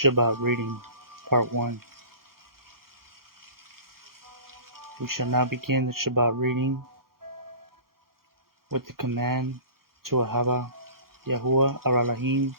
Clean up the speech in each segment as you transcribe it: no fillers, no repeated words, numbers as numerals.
Shabbat Reading, Part 1. We shall now begin the Shabbat reading with the command to Ahabah, YAHUAH, ALAHYM,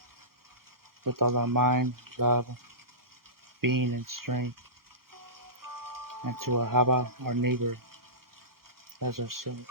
with all our mind, love, being, and strength, and to Ahabah, our neighbor, as ourselves.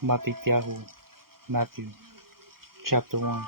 Matityahu, Matthew, Chapter 1,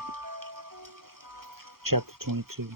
Chapter 22.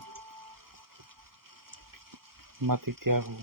Matityahu,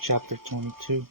Chapter 22,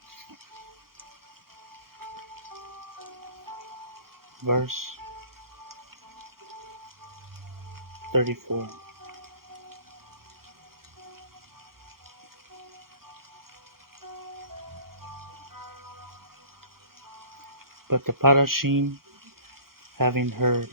Verse 34. But the Parashim, having heard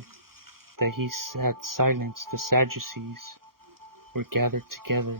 that he had silenced the Sadducees, were gathered together,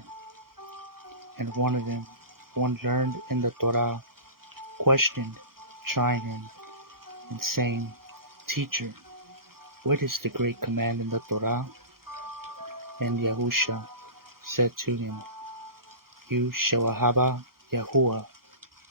and one of them, one learned in the Torah, questioned, trying him, and saying, Teacher, what is the great command in the Torah? And Yahusha said to him, You shall Ahabah YAHUAH,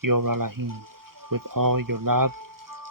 your ALAHYM, with all your love,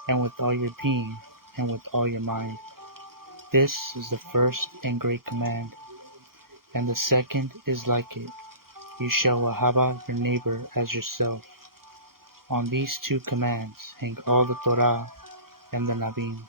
and with all your being, and with all your mind. This is the first and great command, and the second is like it. You shall Ahabah your neighbor as yourself. On these two commands hang all the Torah and the Nabim.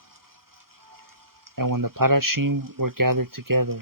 And when the Parashim were gathered together,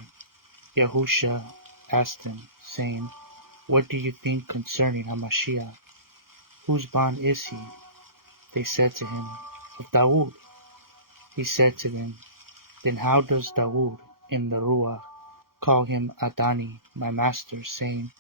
Yahusha asked them, saying, What do you think concerning HaMashiach? Whose bond is he? They said to him, Of Dawood. He said to them, Then how does Dawood in the Ruach call him Adani, my master, saying,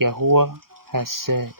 YAHUAH has said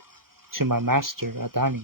to my master Adani,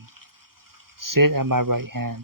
Sit at my right hand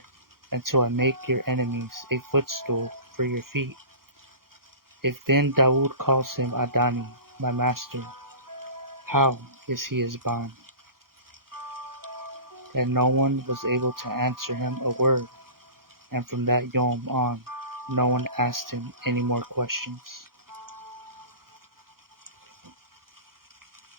until I make your enemies a footstool for your feet. If then Dawood calls him Adani, my master, how is he his bond? And no one was able to answer him a word, and from that yom on, no one asked him any more questions.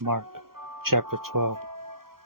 Mark, chapter 12,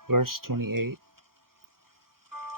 verse 28.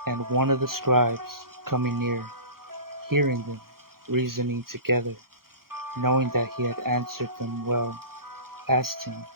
And one of the scribes coming near, hearing them reasoning together, knowing that he had answered them well, asked him,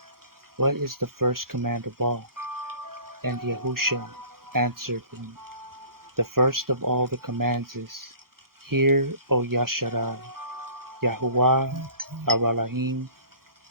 What is the first command of all? And Yahusha answered him, The first of all the commands is, Hear, O Yasharai, YAHUAH, ALAHYM,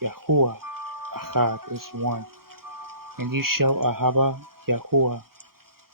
YAHUAH, Echad is one, and you shall Ahabah YAHUAH,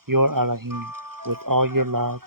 your ALAHYM, with all your love,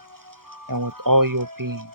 and with all your being,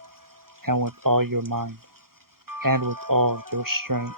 and with all your mind, and with all your strength.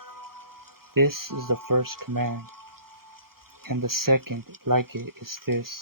This is the first command, and the second like it is this,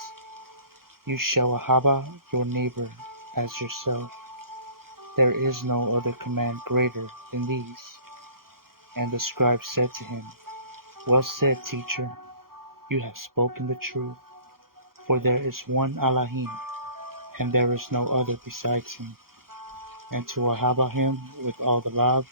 You shall Ahabah your neighbor as yourself. There is no other command greater than these. And the scribe said to him, Well said, teacher, you have spoken the truth, for there is one ALAHYM, and there is no other besides him, and to Ahabah him with all the love,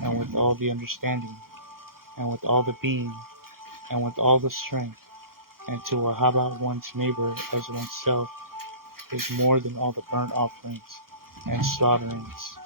and with all the understanding, and with all the being, and with all the strength, and to Ahabah one's neighbor as oneself, is more than all the burnt offerings and slaughterings.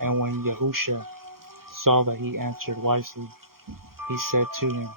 And when Yahusha saw that he answered wisely, he said to him,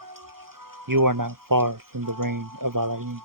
You are not far from the reign of ALAHYM.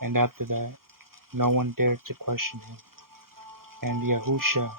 And after that, no one dared to question him. And Yahusha,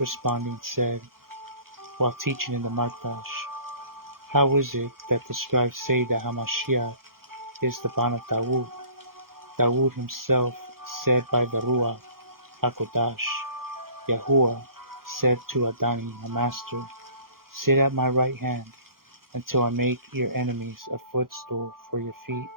responding, said, while teaching in the Mikdash, How is it that the scribes say that HaMashiach is the bond of Dawood? Dawood himself said by the Ruach HaKodash, YAHUAH said to Adani, my master, sit at my right hand until I make your enemies a footstool for your feet.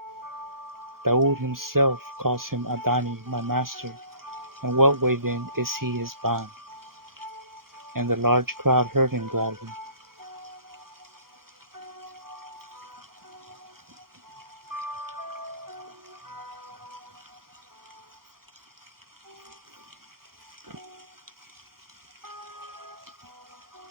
Dawood himself calls him Adani, my master. In what way then is he his bond? And the large crowd heard him gladly.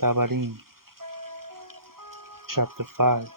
Dabarim, chapter 5.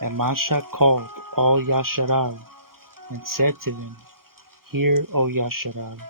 And Masha called all Yasharal and said to them, Hear, O Yasharal,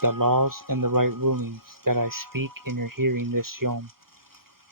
the laws and the right rulings that I speak in your hearing this Yom,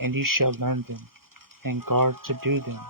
and you shall learn them, and guard to do them.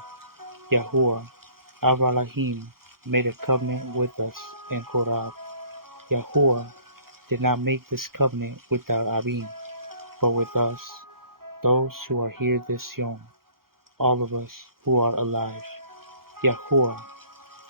YAHUAH, our ALAHYM, made a covenant with us in Horeb. YAHUAH did not make this covenant without Abim, but with us, those who are here this Yom, all of us who are alive. YAHUAH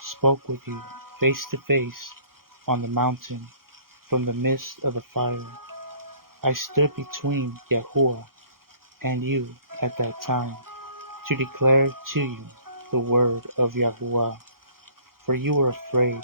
spoke with you face to face on the mountain from the midst of the fire. I stood between YAHUAH and you at that time to declare to you the word of YAHUAH. For you were afraid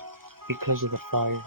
because of the fire,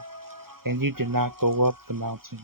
and you did not go up the mountain.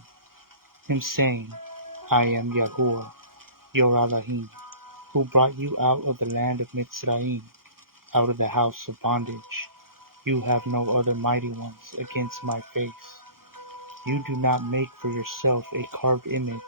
Him saying, I am YAHUAH, your ALAHYM, who brought you out of the land of Natsarym, out of the house of bondage. You have no other mighty ones against my face. You do not make for yourself a carved image,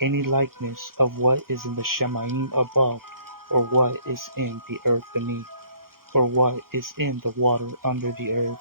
any likeness of what is in the Shamaym above, or what is in the earth beneath, or what is in the water under the earth.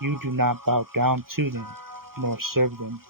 You do not bow down to them, nor serve them.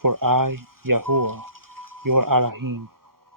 For I, YAHUAH, your ALAHYM,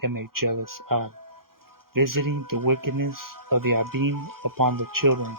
am a jealous eye, visiting the wickedness of the Abim upon the children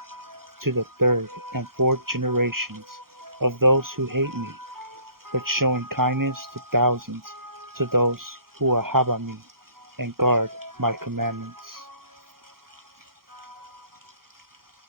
to the third and fourth generations of those who hate me, but showing kindness to thousands to those who Ahabah me and guard my commandments.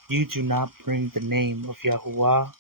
You do not bring the name of YAHUAH,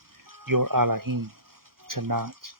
your ALAHYM, to naught,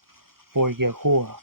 for YAHUAH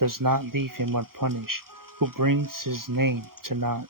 does not leave him unpunished who brings his name to naught.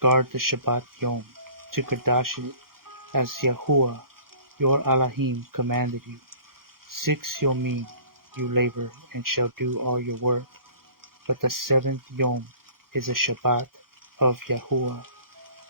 Guard the Shabat Yom, to Kadash it, as YAHUAH, your ALAHYM, commanded you. 6 Yomim you labor and shall do all your work, but the 7th Yom is a Shabbat of YAHUAH,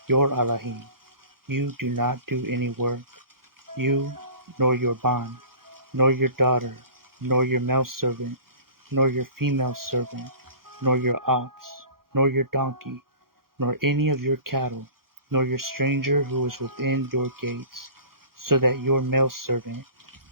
your ALAHYM. You do not do any work, you, nor your bond, nor your daughter, nor your male servant, nor your female servant, nor your ox, nor your donkey, nor any of your cattle, nor your stranger who is within your gates, so that your male servant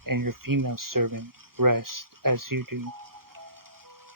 and your female servant rest as you do.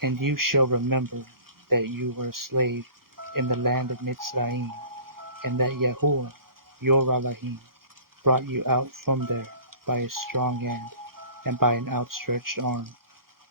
And you shall remember that you were a slave in the land of Natsarym, and that YAHUAH, your ALAHYM, brought you out from there by a strong hand and by an outstretched arm.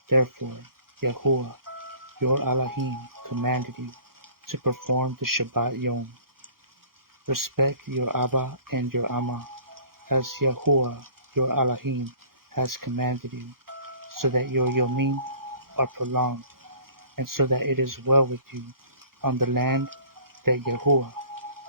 Therefore, YAHUAH, your ALAHYM, commanded you to perform the Shabbat Yom. Respect your Abba and your Amma, as YAHUAH, your ALAHYM, has commanded you, so that your Yomim are prolonged, and so that it is well with you on the land that YAHUAH,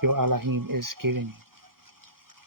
your ALAHYM, is giving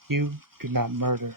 you. You do not murder.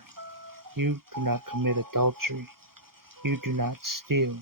You do not commit adultery. You do not steal.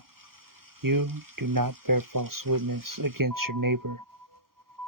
You do not bear false witness against your neighbor.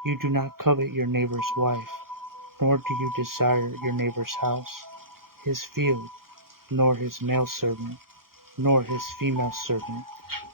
You do not covet your neighbor's wife, nor do you desire your neighbor's house, his field, nor his male servant, nor his female servant,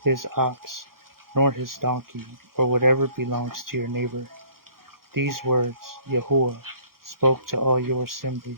his ox, nor his donkey, or whatever belongs to your neighbor. These words YAHUAH spoke to all your assembly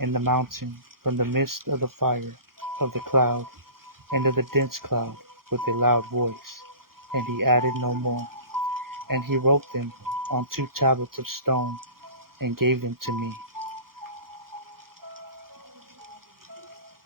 in the mountain from the midst of the fire, of the cloud, and of the dense cloud with a loud voice, and he added no more. And he wrote them on 2 tablets of stone and gave them to me.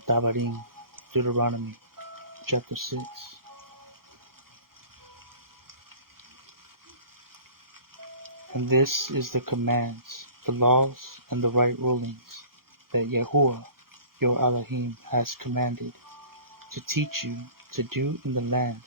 Dabarim, Deuteronomy, chapter 6. And this is the commands, the laws, and the right rulings that YAHUAH, your ALAHYM has commanded, to teach you to do in the land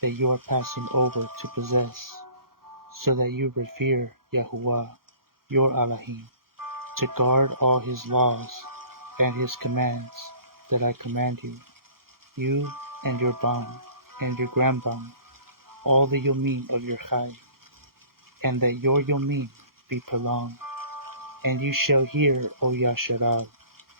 that you are passing over to possess, so that you revere YAHUAH, your ALAHYM, to guard all his laws and his commands that I command you, you and your bond and your grandbond, all the yomim of your chai, and that your yomim be prolonged. And you shall hear, O Yasharal,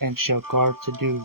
and shall guard to do,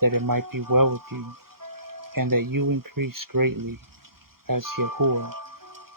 that it might be well with you, and that you increase greatly, as YAHUAH,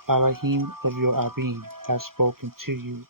ALAHYM of your Abim, has spoken to you,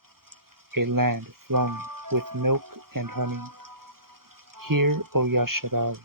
a land flowing with milk and honey. Hear, O Yasharal,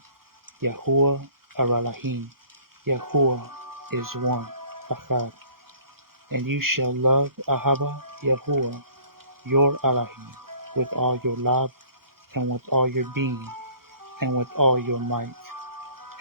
YAHUAH ALAHYM, YAHUAH is one, Echad. And you shall love Ahabah YAHUAH, your ALAHYM, with all your love, and with all your being, and with all your might.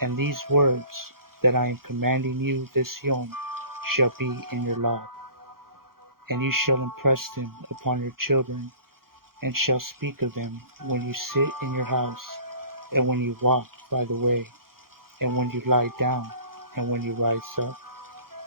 And these words that I am commanding you this yom shall be in your law. And you shall impress them upon your children, and shall speak of them when you sit in your house, and when you walk by the way, and when you lie down, and when you rise up,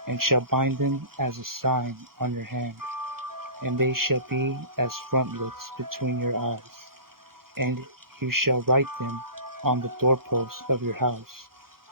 and shall bind them as a sign on your hand, and they shall be as frontlets between your eyes, and you shall write them on the doorposts of your house,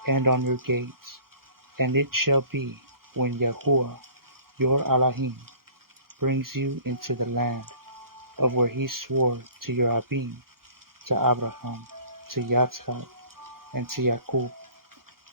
and on your gates. And it shall be, when YAHUAH, your ALAHYM, brings you into the land of where he swore to your Abim, to Abraham, to Yitzchak, and to Jacob,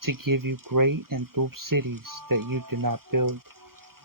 to give you great and tub cities that you did not build,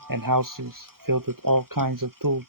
and houses filled with all kinds of tubs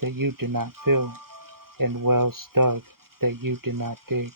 that you did not fill, and wells dug that you did not dig,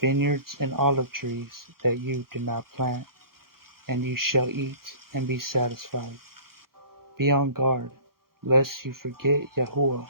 vineyards and olive trees that you did not plant, and you shall eat and be satisfied. Be on guard, lest you forget YAHUAH,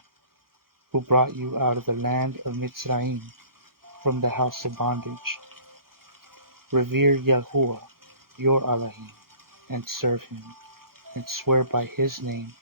who brought you out of the land of Natsarym, from the house of bondage. Revere YAHUAH, your ALAHYM, and serve him, and swear by his name.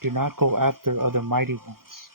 Do not go after other mighty ones,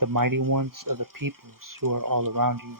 the mighty ones of the peoples who are all around you.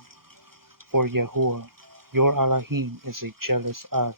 For YAHUAH, your ALAHYM, is a jealous Ab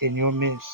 in your midst,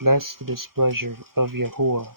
lest the displeasure of YAHUAH,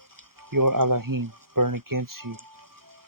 your ALAHYM, burn against you.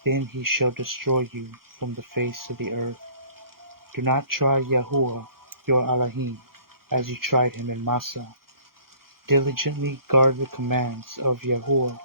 Then he shall destroy you from the face of the earth. Do not try YAHUAH, your ALAHYM, as you tried him in Massah. Diligently guard the commands of YAHUAH,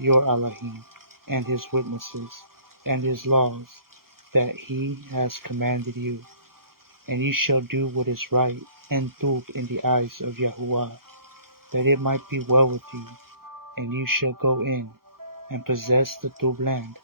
your ALAHYM, and his witnesses, and his laws, that he has commanded you. And you shall do what is right and tub in the eyes of YAHUAH, that it might be well with you. And you shall go in and possess the tub land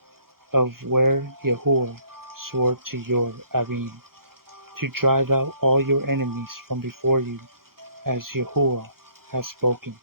of where YAHUAH swore to your Abim, to drive out all your enemies from before you, as YAHUAH has spoken.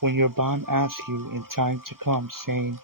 When your bond asks you in time to come, saying,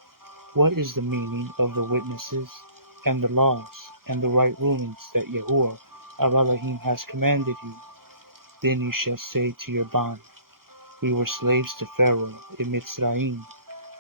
what is the meaning of the witnesses, and the laws, and the right rulings that YAHUAH ALAHYM has commanded you? Then you shall say to your bond, we were slaves to Pharaoh in Mitzrayim,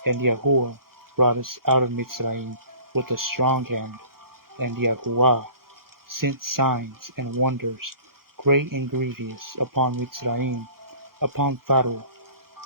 and YAHUAH brought us out of Mitzrayim with a strong hand, and YAHUAH sent signs and wonders, great and grievous, upon Mitzrayim, upon Pharaoh,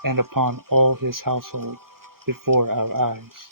and upon all his household, before our eyes.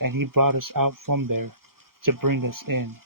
And he brought us out from there, to bring us in,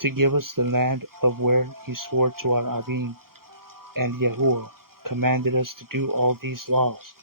to give us the land of where he swore to our Abim. And YAHUAH commanded us to do all these laws,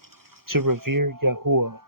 to revere YAHUAH,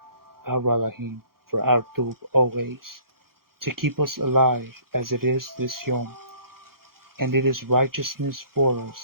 our ALAHYM, for our tub always, to keep us alive as it is this yom. And it is righteousness for us,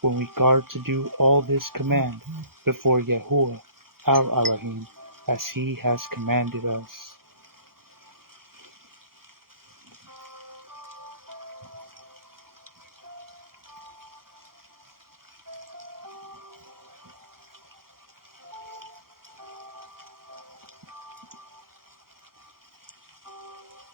when we guard to do all this command before YAHUAH, our ALAHYM, as he has commanded us.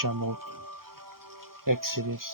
Shamot. Exodus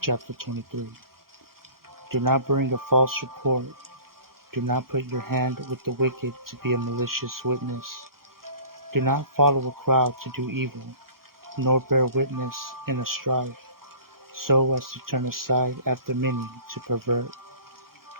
chapter 23. Do not bring a false report. Do not put your hand with the wicked to be a malicious witness. Do not follow a crowd to do evil, nor bear witness in a strife, so as to turn aside after many to pervert.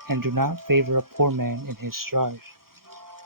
And do not favor a poor man in his strife.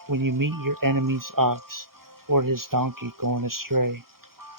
When you meet your enemy's ox, or his donkey going astray,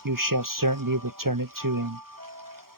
you shall certainly return it to him.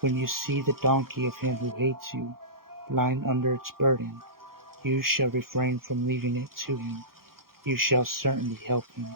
When you see the donkey of him who hates you lying under its burden, you shall refrain from leaving it to him. You shall certainly help him.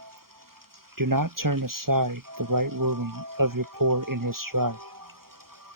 Do not turn aside the right ruling of your poor in his strife.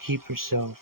Keep yourself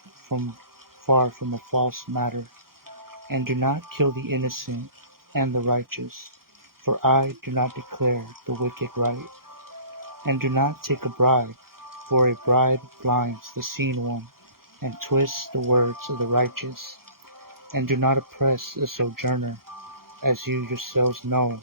far from a false matter, and do not kill the innocent and the righteous, for I do not declare the wicked right. And do not take a bribe, for a bribe blinds the seen one, and twists the words of the righteous. And do not oppress a sojourner, as you yourselves know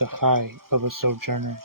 the high of a sojourner,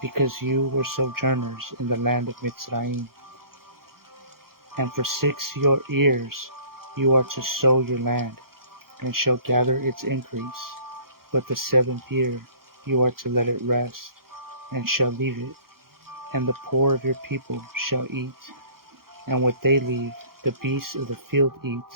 because you were sojourners in the land of Natsarym. And for 6 years you are to sow your land, and shall gather its increase. But the 7th year you are to let it rest, and shall leave it, and the poor of your people shall eat, and what they leave the beasts of the field eat.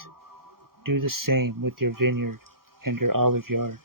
Do the same with your vineyard and your olive yard.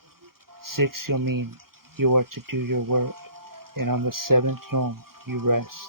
6 Yomim you are to do your work, and on the 7th Yom you rest,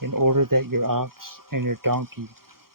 in order that your ox and your donkey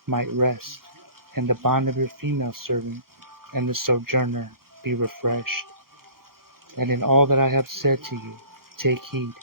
might rest, and the bond of your female servant and the sojourner be refreshed. And in all that I have said to you, take heed,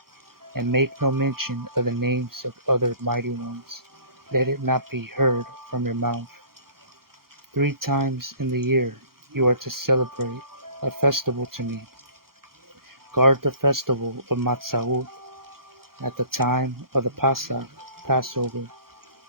and make no mention of the names of other mighty ones. Let it not be heard from your mouth. 3 times in the year you are to celebrate a festival to me. Guard the festival of Matzahut at the time of the Passover.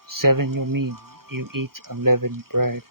7 Yomim you eat unleavened bread,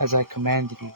as I commanded you,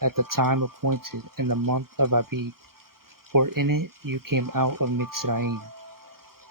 at the time appointed in the month of Abib, for in it you came out of Mitzrayim.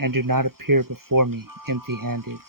And do not appear before me empty-handed.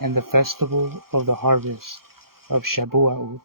And the festival of the harvest of Shabuot,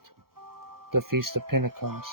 the feast of Pentecost,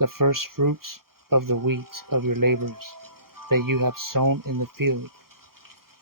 the first fruits of the wheat of your labors that you have sown in the field,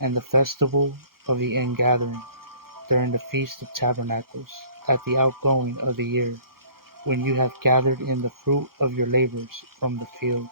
and the festival of the ingathering during the feast of tabernacles, at the outgoing of the year, when you have gathered in the fruit of your labors from the field.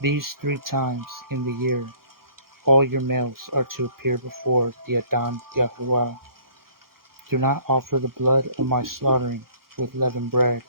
These 3 times in the year all your males are to appear before the Adon YAHUAH. Do not offer the blood of my slaughtering with leavened bread,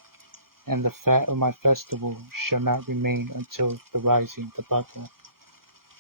and the fat of my festival shall not remain until the rising of the Baka.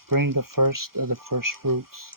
Bring the first of the firstfruits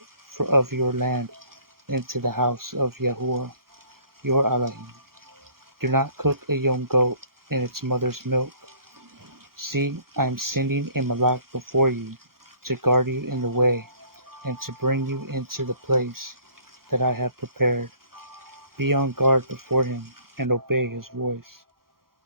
of your land into the house of YAHUAH, your ALAHYM. Do not cook a young goat in its mother's milk. See, I am sending a malak before you to guard you in the way, and to bring you into the place that I have prepared. Be on guard before him, and obey his voice.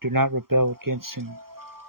Do not rebel against him,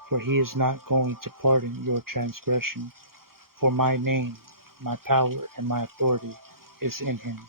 for he is not going to pardon your transgression. For my name, my power, and my authority is in him.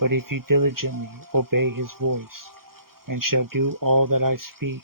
But if you diligently obey his voice, and shall do all that I speak,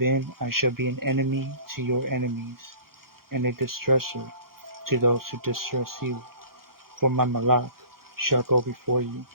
then I shall be an enemy to your enemies, and a distresser to those who distress you. For my malak shall go before you,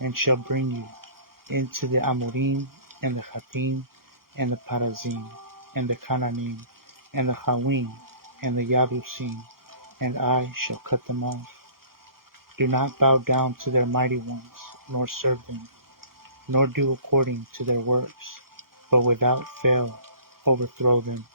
and shall bring you into the Amorim, and the Hatim, and the Parazim, and the Canaanim, and the Hawim, and the Yabusim, and I shall cut them off. Do not bow down to their mighty ones, nor serve them, nor do according to their works, but without fail overthrow them,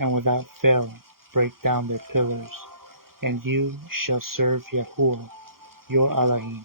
and without fail break down their pillars. And you shall serve YAHUAH, your ALAHYM,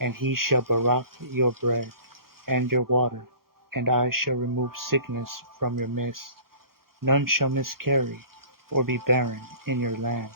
and he shall barak your bread and your water, and I shall remove sickness from your midst. None shall miscarry or be barren in your land.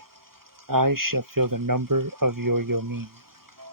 I shall fill the number of your Yomim.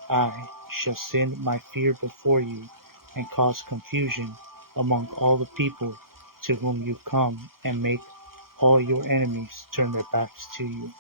I shall send my fear before you, and cause confusion among all the people to whom you come, and make all your enemies turn their backs to you.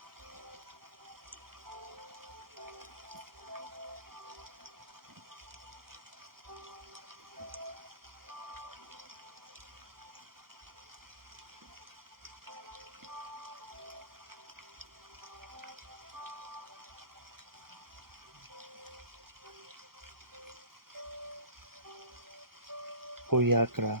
YAHUAH,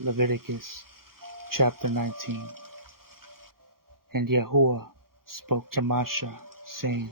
Leviticus chapter 19. And YAHUAH spoke to Moshe, saying,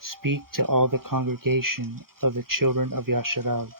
Speak to all the congregation of the children of Yasharal,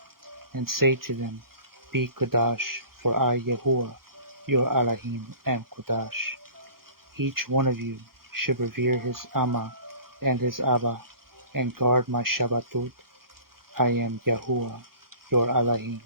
and say to them, Be Kodash, for I, YAHUAH, your ALAHYM, am Kodash. Each one of you should revere his Amma and his Ahabah, and guard my Shabbatot. I am YAHUAH, your ALAHYM.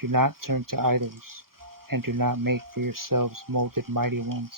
Do not turn to idols, and do not make for yourselves molded mighty ones.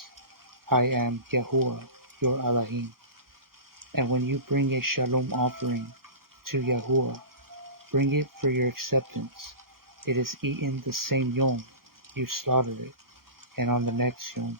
I am YAHUAH, your ALAHYM. And when you bring a shalom offering to YAHUAH, bring it for your acceptance. It is eaten the same yom you slaughtered it, and on the next yom,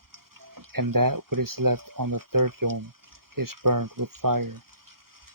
and that what is left on the third yom is burned with fire.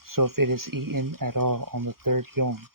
So if it is eaten at all on the third yom,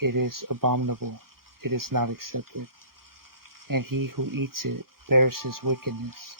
it is abominable, it is not accepted. And he who eats it bears his wickedness,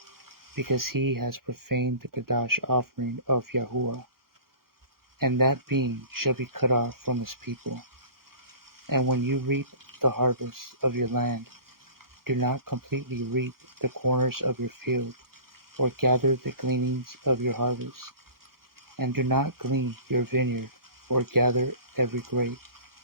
because he has profaned the Kodash offering of YAHUAH, and that being shall be cut off from his people. And when you reap the harvest of your land, do not completely reap the corners of your field, or gather the gleanings of your harvest. And do not glean your vineyard, or gather every grape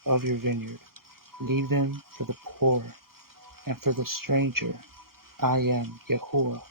of your vineyard. Leave them for the poor and for the stranger. I am YAHUAH,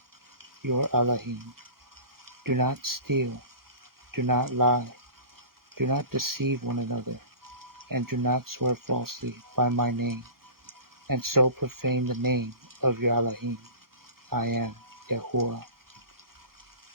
your ALAHYM. Do not steal, do not lie, do not deceive one another, and do not swear falsely by my name, and so profane the name of your ALAHYM. I am YAHUAH.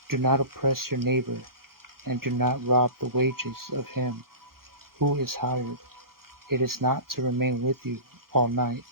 Do not oppress your neighbor, and do not rob the wages of him who is hired. It is not to remain with you all night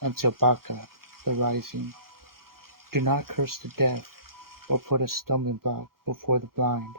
until Baka, the rising. Do not curse the deaf, or put a stumbling block before the blind,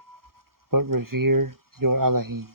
but revere your ALAHYM.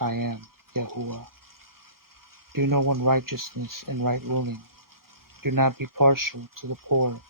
I am YAHUAH. Do no unrighteousness in right ruling. Do not be partial to the poor,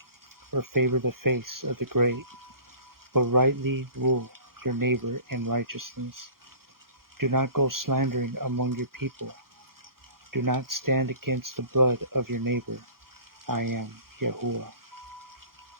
or favor the face of the great, but rightly rule your neighbor in righteousness. Do not go slandering among your people. Do not stand against the blood of your neighbor. I am YAHUAH.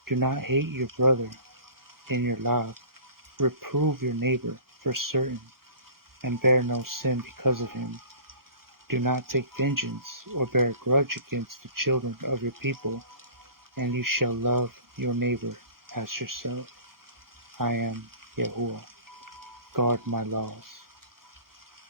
Do not hate your brother in your love. Reprove your neighbor for certain, and bear no sin because of him. Do not take vengeance or bear a grudge against the children of your people, and you shall love your neighbor as yourself. I am YAHUAH. Guard my laws.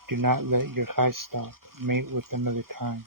Do not let your high stock mate with another kind.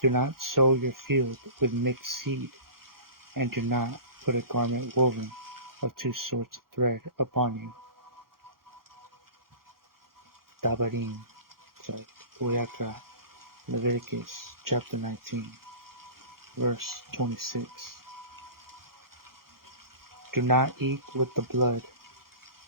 Do not sow your field with mixed seed, and do not put a garment woven of two sorts of thread upon you. YAHUAH, Leviticus chapter 19, verse 26. Do not eat with the blood.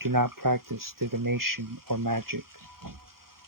Do not practice divination or magic.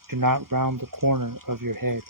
Do not round the corner of your head,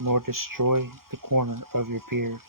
nor destroy the corner of your beard.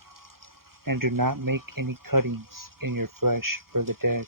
And do not make any cuttings in your flesh for the dead,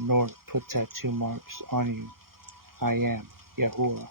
nor put tattoo marks on you. I am YAHUAH.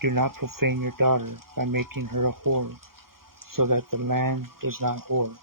Do not profane your daughter by making her a whore, so that the land does not whore,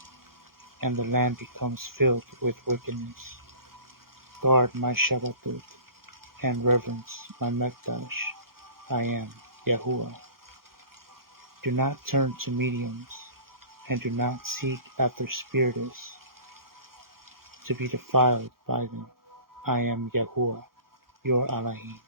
and the land becomes filled with wickedness. Guard my Shabbatot, and reverence my Mekdash. I am YAHUAH. Do not turn to mediums, and do not seek after spiritists to be defiled by them. I am YAHUAH, your ALAHYM.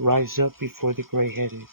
Rise up before the gray-headed,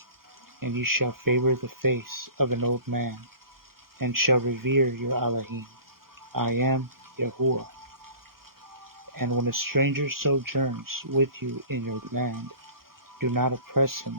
and you shall favor the face of an old man, and shall revere your ALAHYM. I am YAHUAH. And when a stranger sojourns with you in your land, do not oppress him.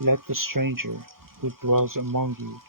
Let the stranger who dwells among you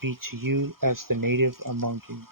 be to you as the native among you,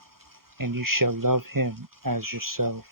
and you shall love him as yourself.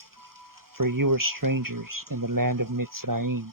For you are strangers in the land of Natsarym.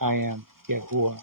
I am YAHUAH,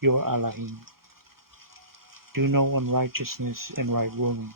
your ALAHYM. Do no unrighteousness in right ruling,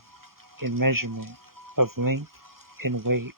in measurement of length, in weight,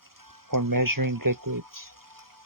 or measuring liquids.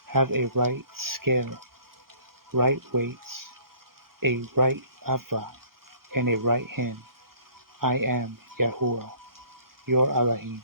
Have a right scale, right weights, a right Ahabah, and a right hand. I am YAHUAH, your ALAHYM,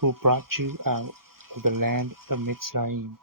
who brought you out of the land of Natsarym,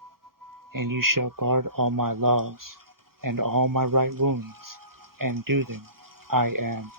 and you shall guard all my laws, and all my right rulings, and do them. I am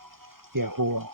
YAHUAH.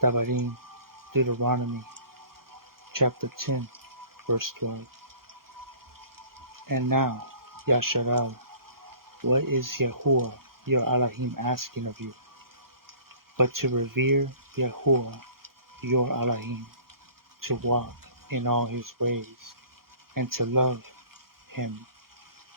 Devarim, Deuteronomy, chapter 10, verse 12. And now, Yasharal, what is YAHUAH, your ALAHYM, asking of you, but to revere YAHUAH, your ALAHYM, to walk in all his ways, and to love him,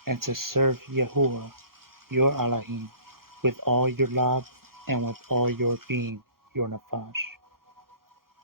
and to serve YAHUAH, your ALAHYM, with all your love and with all your being, your nafash,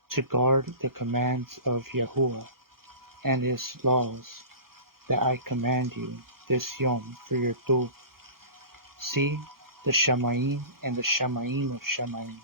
to guard the commands of YAHUAH and his laws that I command you this yom for your dub. See, the Shamayim and the Shamayim of Shamayim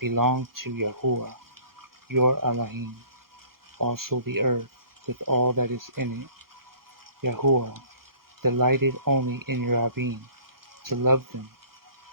belong to YAHUAH, your ALAHYM, also the earth with all that is in it. YAHUAH delighted only in your Abim, to love them,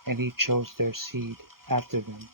and he chose their seed after them,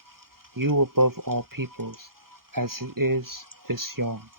you above all peoples, as it is this yom.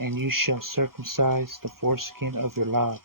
And you shall circumcise the foreskin of your lab,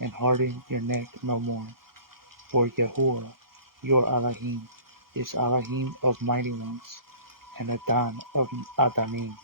and harden your neck no more. For YAHUAH, your ALAHYM, is ALAHYM of mighty ones, and Adan of Adanim,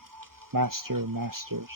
master of masters,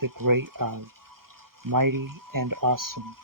the great Al, mighty and awesome,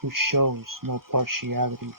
who shows no partiality,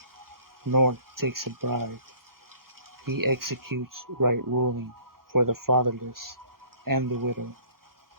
nor takes a bribe. He executes right ruling for the fatherless and the widow,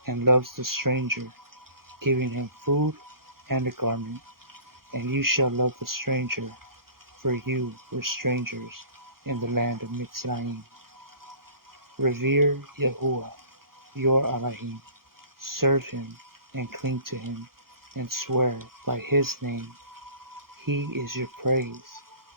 and loves the stranger, giving him food and a garment. And you shall love the stranger, for you were strangers in the land of Mitzrayim. Revere YAHUAH, your ALAHYM, serve him and cling to him, and swear by his name. He is your praise,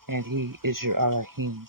and he is your ALAHYM,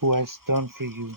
who has done for you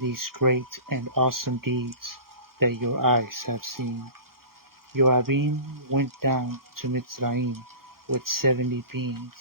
these great and awesome deeds that your eyes have seen. Your Abim went down to Mitzrayim with 70 beings,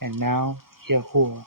and now YAHUAH,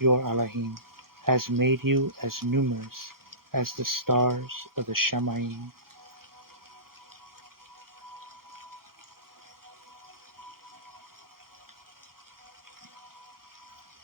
your ALAHYM, has made you as numerous as the stars of the Shamayim.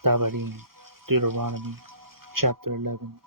Devarim, Deuteronomy, chapter 11.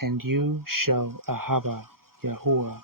And you shall Ahabah YAHUAH,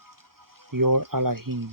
your ALAHYM,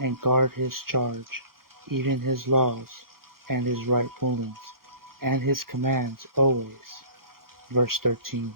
and guard his charge, even his laws, and his right rulings, and his commands always. Verse 13.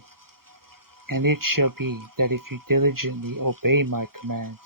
And it shall be that if you diligently obey my commands,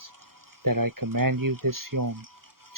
that I command you this yom,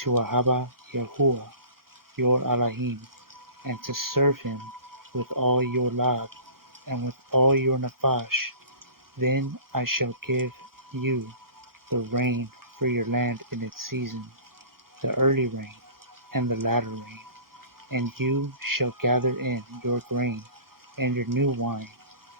to Ahabah YAHUAH, your ALAHYM, and to serve him with all your love, and with all your nafash, then I shall give you the rain for your land in its season, the early rain and the latter rain. And you shall gather in your grain, and your new wine,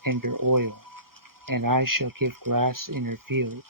and your oil, and I shall give grass in your fields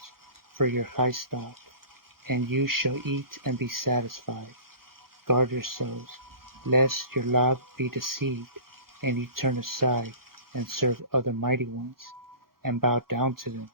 for your high stock, and you shall eat and be satisfied. Guard yourselves, lest your love be deceived, and you turn aside and serve other mighty ones, and bow down to them.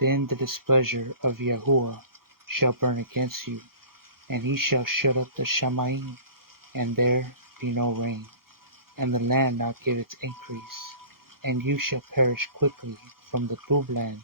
Then the displeasure of YAHUAH shall burn against you, and he shall shut up the Shamayim, and there be no rain, and the land not give its increase, and you shall perish quickly from the good land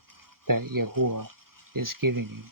that YAHUAH is giving you.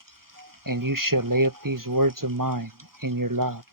And you shall lay up these words of mine in your lap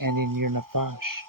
and in your nafash,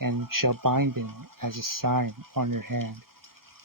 and shall bind them as a sign on your hand,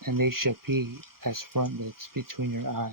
and they shall be as frontlets between your eyes.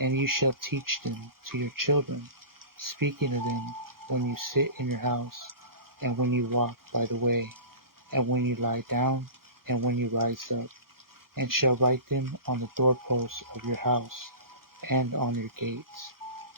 And you shall teach them to your children, speaking of them when you sit in your house, and when you walk by the way, and when you lie down, and when you rise up, and shall write them on the doorposts of your house, and on your gates,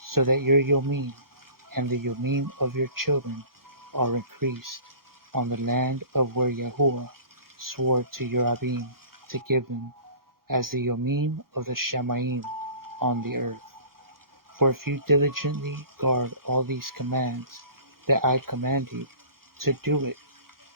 so that your Yomim and the yomim of your children are increased on the land of where YAHUAH swore to your Abim to give them, as the yomim of the Shamaym on the earth. For if you diligently guard all these commands that I command you, to do it,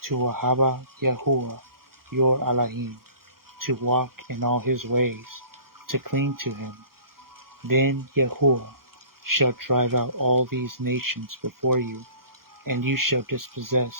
to Ahabah YAHUAH your ALAHYM, to walk in all his ways, to cling to him, then YAHUAH shall drive out all these nations before you, and you shall dispossess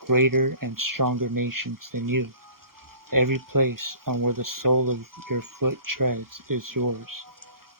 greater and stronger nations than you. Every place on where the sole of your foot treads is yours,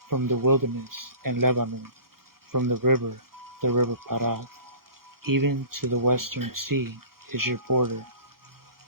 from the wilderness and Lebanon, from the river Parat, even to the western sea is your border.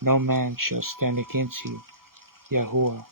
No man shall stand against you. YAHUAH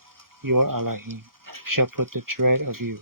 your ALAHYM shall put the dread of you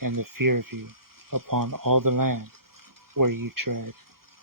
and the fear of you upon all the land where you tread,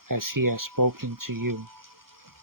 as he has spoken to you.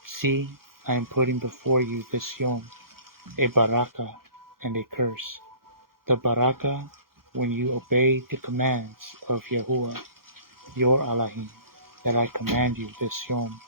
See, I am putting before you this yom, a barakah and a curse. The barakah, when you obey the commands of YAHUAH your ALAHYM, that I command you this yom,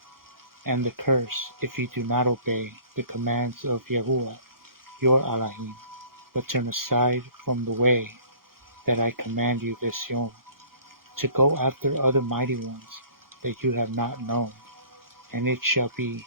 and the curse, if you do not obey the commands of YAHUAH your ALAHYM, but turn aside from the way that I command you this yom, to go after other mighty ones that you have not known. And it shall be,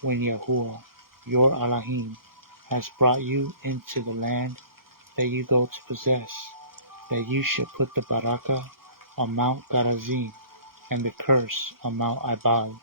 when YAHUAH your ALAHYM has brought you into the land that you go to possess, that you shall put the barakah on Mount Garazim, and the curse on Mount Ebal.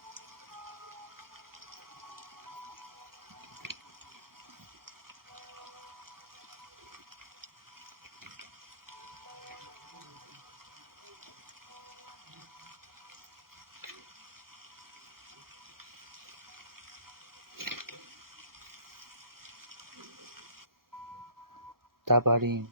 Dabarim,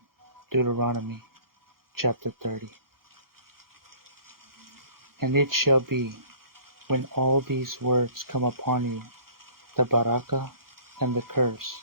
Deuteronomy, chapter 30. And it shall be, when all these words come upon you, the barakah and the curse,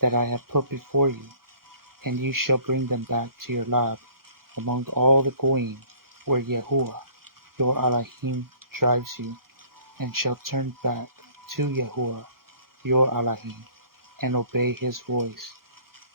that I have put before you, and you shall bring them back to your lot among all the goyim where YAHUAH your ALAHYM drives you, and shall turn back to YAHUAH your ALAHYM, and obey his voice,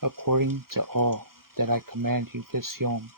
according to all that I command you this yom,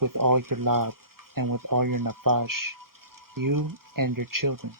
with all your lab and with all your nafash, you and your children.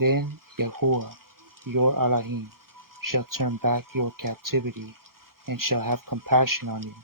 Then YAHUAH your ALAHYM shall turn back your captivity, and shall have compassion on you,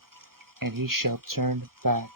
and he shall turn back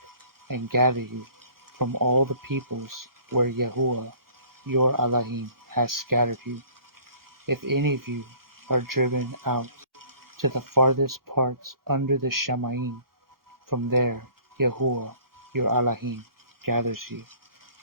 and gather you from all the peoples where YAHUAH your ALAHYM has scattered you. If any of you are driven out to the farthest parts under the Shamaym, from there YAHUAH your ALAHYM gathers you,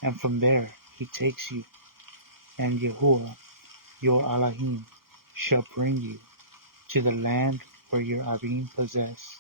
and from there he takes you, and YAHUAH your ALAHYM shall bring you to the land where your Abim possess,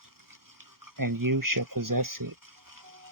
and you shall possess it,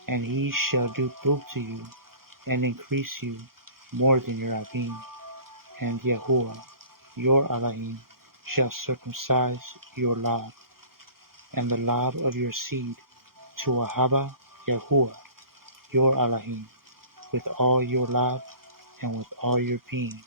and he shall do good to you, and increase you more than your Abim, and YAHUAH your ALAHYM shall circumcise your lab, and the lab of your seed, to Ahabah YAHUAH your ALAHYM, with all your lab and with all your being,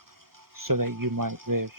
so that you might live.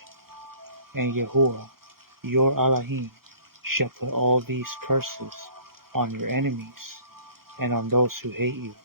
And YAHUAH your ALAHYM shall put all these curses on your enemies, and on those who hate you,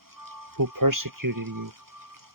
who persecuted you,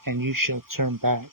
and you shall turn back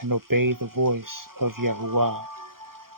and obey the voice of YAHUAH,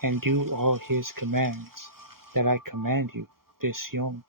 and do all his commands that I command you this yom.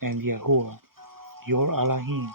And YAHUAH your ALAHYM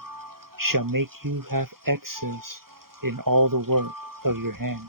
shall make you have excess in all the work of your hand,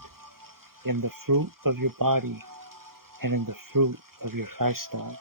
in the fruit of your body, and in the fruit of your livestock,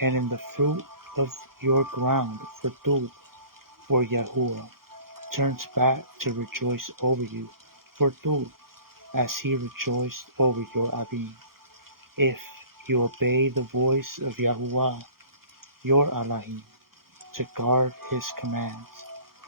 and in the fruit of your ground for food, for YAHUAH turns back to rejoice over you for food, as he rejoiced over your Abim, if you obey the voice of YAHUAH your ALAHYM, to guard his commands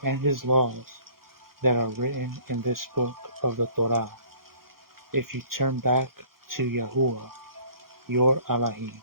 and his laws that are written in this book of the Torah. If you turn back to YAHUAH your ALAHYM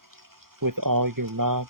with all your love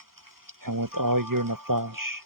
and with all your nafash.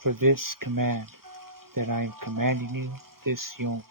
For this command that I am commanding you this Yom.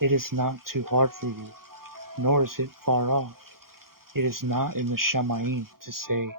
It is not too hard for you, nor is it far off. It is not in the Shamaym to say,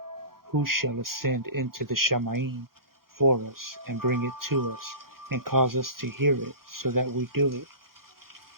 who shall ascend into the Shamaym for us and bring it to us and cause us to hear it so that we do it.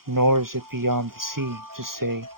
Nor is it beyond the sea to say,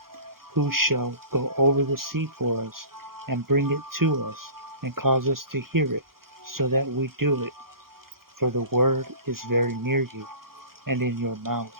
who shall go over the sea for us and bring it to us and cause us to hear it so that we do it. For the word is very near you, and in your mouth,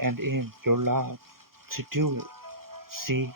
and in your law, to do it. See,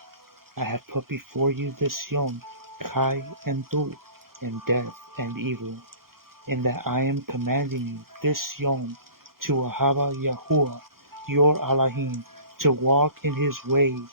I have put before you this Yom, Chai and Du, and death and evil, in that I am commanding you this Yom to Ahabah YAHUAH, your ALAHYM, to walk in his ways,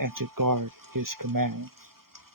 and to guard his commands,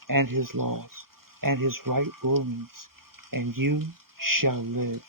and his laws, and his right rulings, and you shall live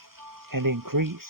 and increase,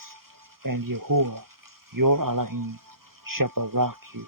and YAHUAH, your ALAHYM, shall barak you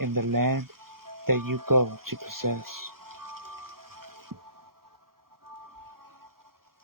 in the land that you go to possess.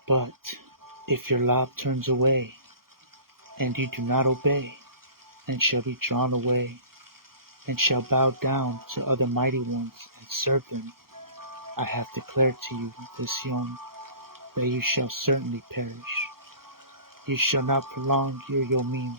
But if your lot turns away, and you do not obey, and shall be drawn away, and shall bow down to other mighty ones and serve them, I have declared to you this Yom that you shall certainly perish. You shall not prolong your Yomim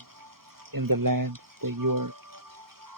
in the land that you are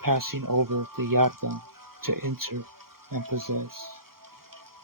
passing over the Yarden to enter and possess.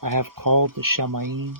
I have called the Shamaym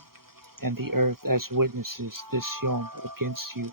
and the earth as witnesses this Yom against you.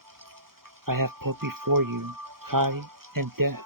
I have put before you Chai and death,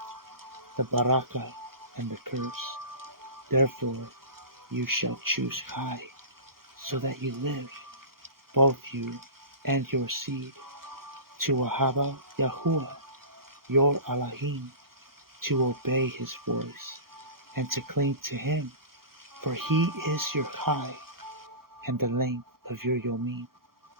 the Barakah and the curse. Therefore you shall choose Chai, so that you live, both you and your seed, to Ahabah YAHUAH, your ALAHYM, to obey his voice, and to cling to him, for he is your Chai, and the length of your Yomim,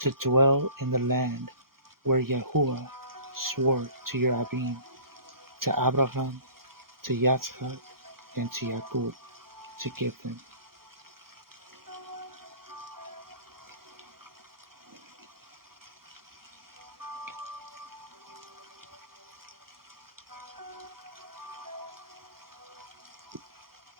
to dwell in the land where YAHUAH swore to your Abim, to Abraham, to Yitzchak, and to Jacob, to give them.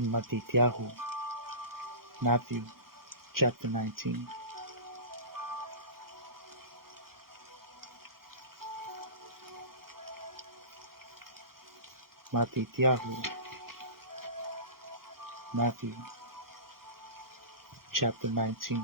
Matityahu, Matthew chapter 19. Matityahu, Matthew chapter 19.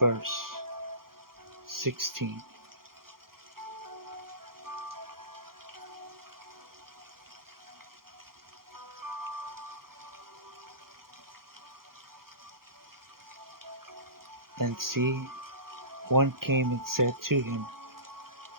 Verse 16. And see, one came and said to him,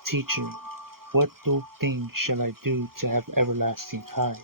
Teacher, what good thing shall I do to have everlasting Chai?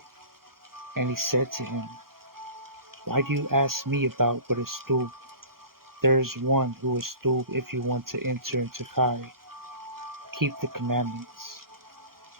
And he said to him, Why do you ask me about what is due? There is one who is due if you want to enter into Chai. Keep the commandments.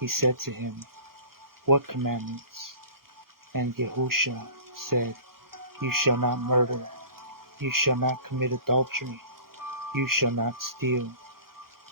He said to him, What commandments? And Yahusha said, You shall not murder. You shall not commit adultery. You shall not steal.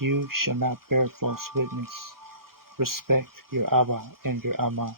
You shall not bear false witness. Respect your Abba and your Amma,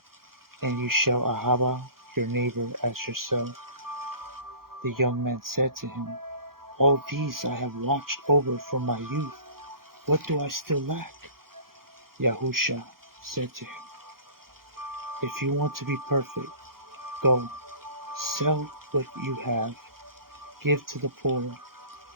and you shall Ahabah your neighbor as yourself. The young man said to him, All these I have watched over from my youth. What do I still lack? Yahusha said to him, If you want to be perfect, go, sell what you have, give to the poor,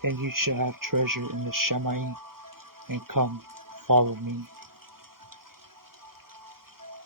and you shall have treasure in the Shamaym, and come, follow me.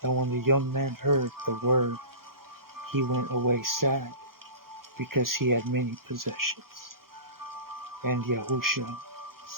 And when the young man heard the word, he went away sad, because he had many possessions. And Yahusha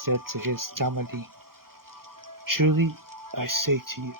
said to his Talmudi, Truly I say to you,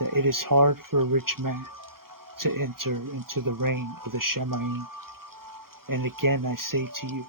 that it is hard for a rich man to enter into the reign of the Shamaym. And again I say to you,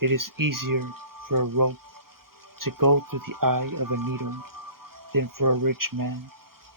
it is easier for a rope to go through the eye of a needle than for a rich man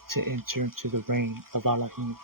to enter into the reign of ALAHYM.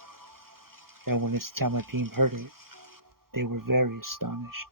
And when his Talmudim heard it, they were very astonished,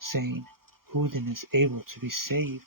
saying, Who then is able to be saved?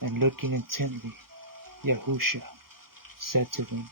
And looking intently, YAHUAH said to them,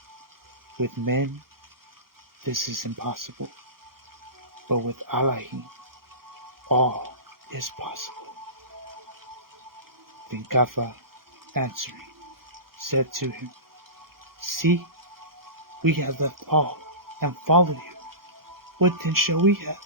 With men this is impossible, but with ALAHYM all is possible. Then Kafah, answering, said to him, See, we have left all and followed you. What then shall we have?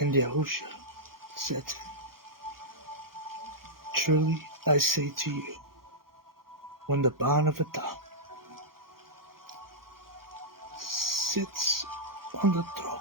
And YAHUAH said to him, Truly I say to you, when the bond of Adam sits on the throne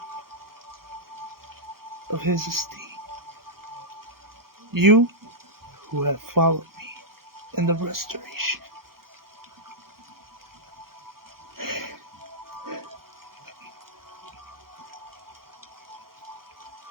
of his esteem, you who have followed me in the restoration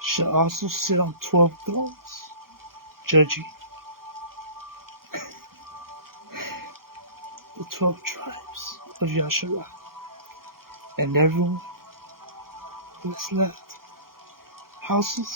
shall also sit on 12 thrones, judging the 12 tribes of Yasharah, and everyone who is left, houses,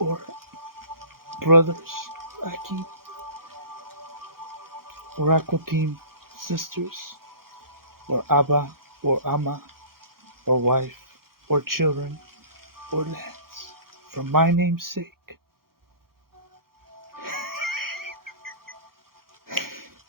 or brothers, Aki, or Akotim, sisters, or Abba, or Amma, or wife, or children, or lands, for my name's sake,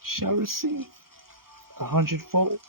shall receive 100-fold,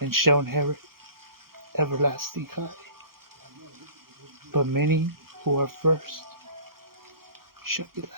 and shall inherit everlasting high. But many who are first shall be last,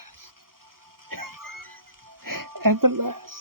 and the last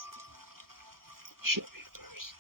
shall be first.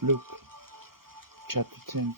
Luke, chapter 10.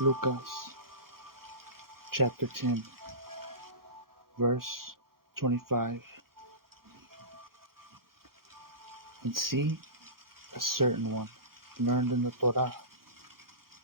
Lucas, chapter 10, verse 25. And see, a certain one, learned in the Torah,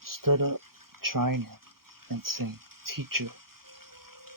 stood up, trying him, and saying, Teacher,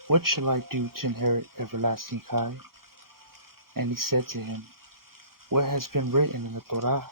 what shall I do to inherit everlasting high? And he said to him, What has been written in the Torah?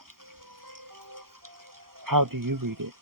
How do you read it?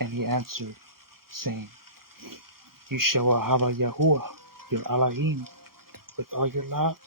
And he answered, saying, You shall Ahabah YAHUAH, your ALAHYM, with all your love,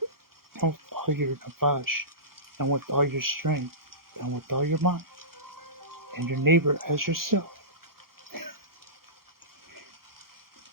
and with all your nefesh, and with all your strength, and with all your mind, and your neighbor as yourself.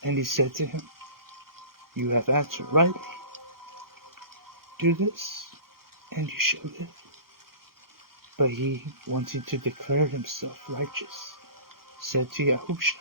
And he said to him, You have answered rightly. Do this, and you shall live. But he, wanting to declare himself righteous, said to YAHUAH,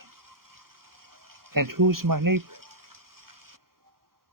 And who is my neighbor?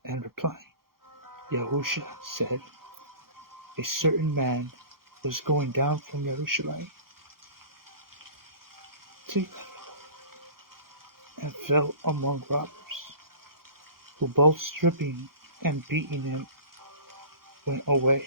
And replying, YAHUAH said, A certain man was going down from Jerusalem to and fell among robbers, who both stripping and beating him went away,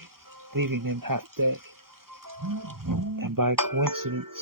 leaving him half dead. And by coincidence,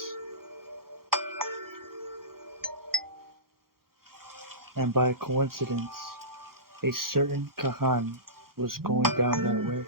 a certain Kahan was going down that way.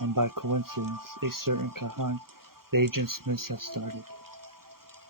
And by coincidence, a certain Kahan, the agent Smith had started.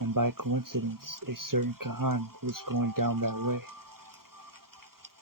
And by coincidence, a certain Kahan was going down that way.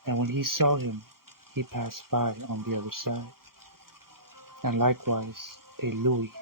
And when he saw him, he passed by on the other side. And likewise a Louis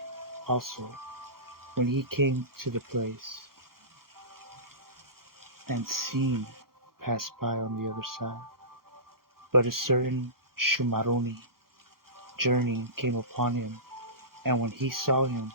also, when he came to the place, and seen, passed by on the other side. But a certain Shumaroni journeying came upon him, and when he saw him,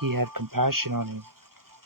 he had compassion on him,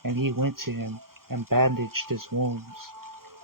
and he went to him and bandaged his wounds,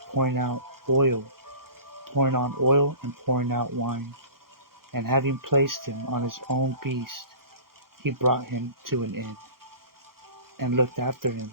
pouring on oil and pouring out wine. And having placed him on his own beast, he brought him to an inn, and looked after him.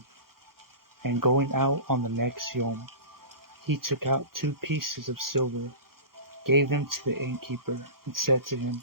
And going out on the next yom, he took out 2 pieces of silver, gave them to the innkeeper, and said to him,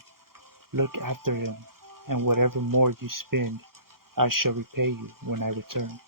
Look after him, and whatever more you spend, I shall repay you when I return.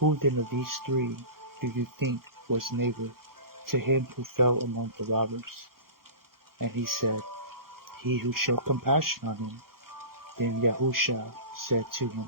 Who then of these 3 do you think was neighbor to him who fell among the robbers? And he said, He who showed compassion on him. Then YAHUAH said to him,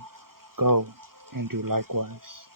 Go and do likewise.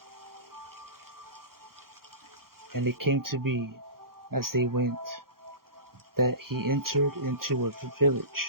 And it came to be, as they went, that he entered into a village,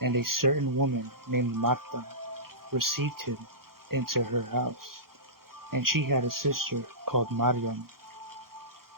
and a certain woman named Martha received him into her house. And she had a sister called Maryam,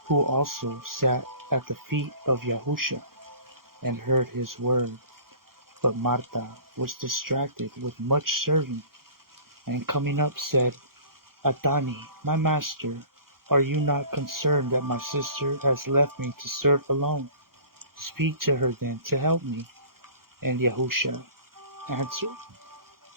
who also sat at the feet of YAHUAH and heard his word. But Martha was distracted with much serving, and coming up said, Adani, my master, are you not concerned that my sister has left me to serve alone? Speak to her then to help me. And YAHUAH answered,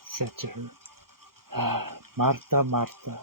said to her, Martha, Martha,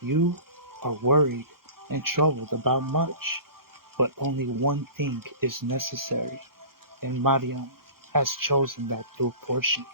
you are worried and troubled about much, but only one thing is necessary, and Maryam has chosen that due portion,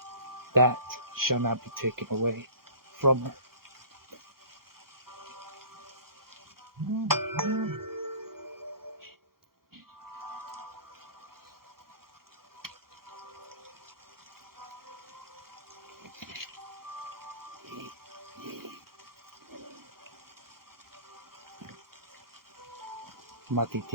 that shall not be taken away from her.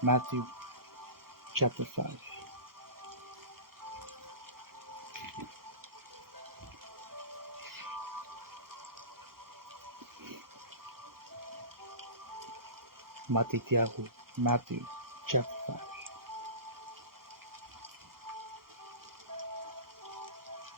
Matthew chapter 5. Matthew chapter 5.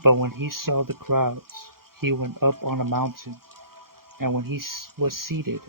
But when he saw the crowds, he went up on a mountain, and when he was seated,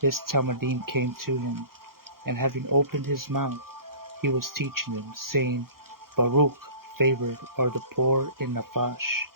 his Talmudim came to him, and having opened his mouth, he was teaching them, saying, Baruch, favored are the poor in Nafash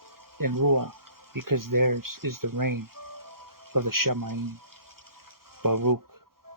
and Ruah, because theirs is the reign of the Shamaym. Baruch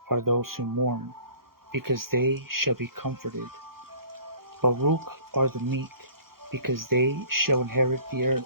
are those who mourn, because they shall be comforted. Baruch are the meek, because they shall inherit the earth.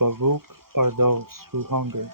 Baruch are those who hunger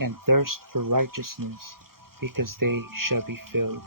and thirst for righteousness, because they shall be filled.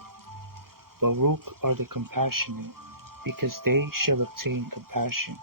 Baruch are the compassionate, because they shall obtain compassion.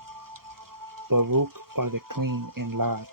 Baruch are the clean in lot,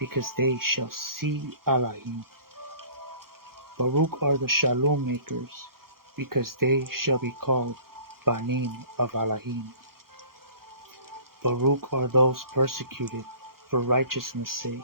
because they shall see ALAHYM. Baruch are the shalom makers, because they shall be called banim of ALAHYM. Baruch are those persecuted for righteousness' sake,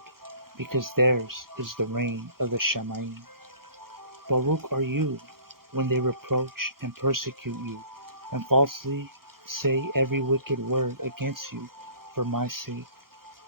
because theirs is the reign of the Shamaym. Baruch are you, when they reproach and persecute you, and falsely say every wicked word against you for my sake.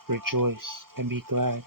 Rejoice and be glad,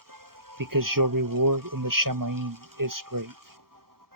because your reward in the Shamaym is great.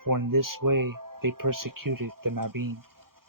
For in this way they persecuted the Nabim,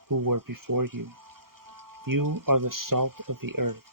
who were before you. You are the salt of the earth,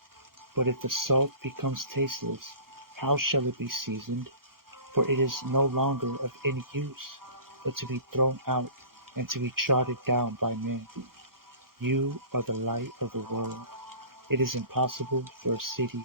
but if the salt becomes tasteless, how shall it be seasoned? For it is no longer of any use, but to be thrown out and to be trodden down by men. You are the light of the world. It is impossible for a city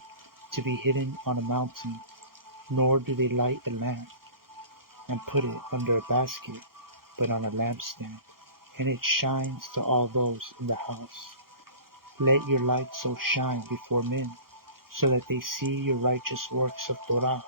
to be hidden on a mountain, nor do they light a lamp and put it under a basket, but on a lampstand, and it shines to all those in the house. Let your light so shine before men, so that they see your righteous works of Torah,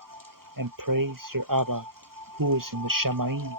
and praise your Ahabah, who is in the Shamaym.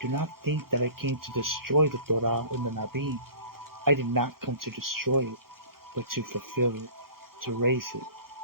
Do not think that I came to destroy the Torah and the Nabim. I did not come to destroy it, but to fulfill it, to raise it.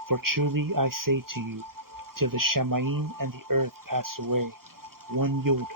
For truly I say to you, till the Shamaym and the earth pass away, one yod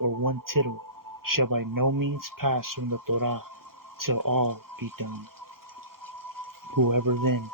or one tittle shall by no means pass from the Torah till all be done. Whoever then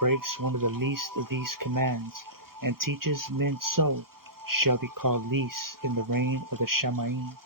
breaks one of the least of these commands and teaches men so shall be called least in the reign of the Shamaym.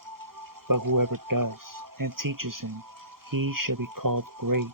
But whoever does and teaches him, he shall be called great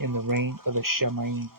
in the reign of the Shamaym.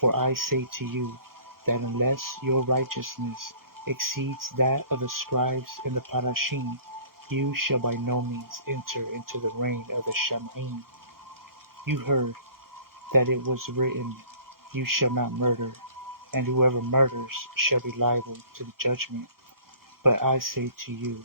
For I say to you that unless your righteousness exceeds that of the scribes and the parashim, you shall by no means enter into the reign of the Shamaym. You heard that it was written, you shall not murder, and whoever murders shall be liable to the judgment. But I say to you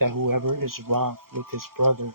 that whoever is wroth with his brother,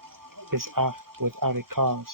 his akh, without a cause,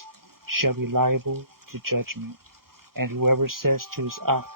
shall be liable to judgment. And whoever says to his akh,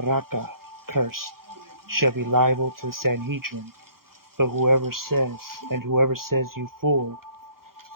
Raka, cursed, shall be liable to the Sanhedrin. But whoever says you fool,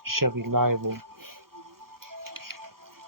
shall be liable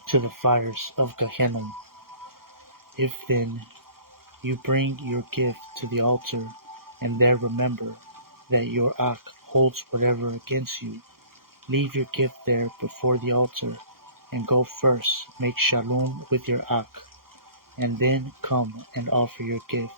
to the fires of Gehenna. If then you bring your gift to the altar, and there remember that your akh holds whatever against you, leave your gift there before the altar, and go first make shalom with your akh, and then come and offer your gift.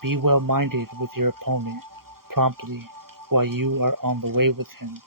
Be well-minded with your opponent promptly while you are on the way with him,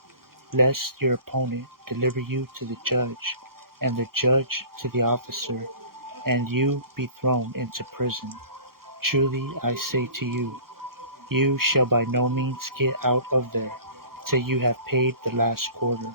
lest your opponent deliver you to the judge, and the judge to the officer, and you be thrown into prison. Truly I say to you, you shall by no means get out of there till you have paid the last quarter.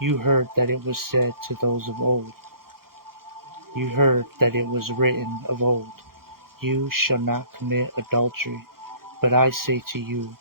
You heard that it was said to those of old, you heard that it was written of old, you shall not commit adultery. But I say to you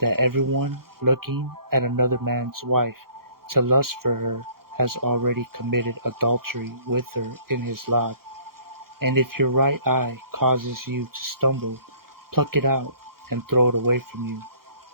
that everyone looking at another man's wife to lust for her has already committed adultery with her in his lot. And if your right eye causes you to stumble, pluck it out and throw it away from you.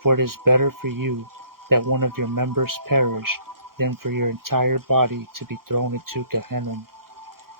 For it is better for you that one of your members perish than for your entire body to be thrown into Gehenna.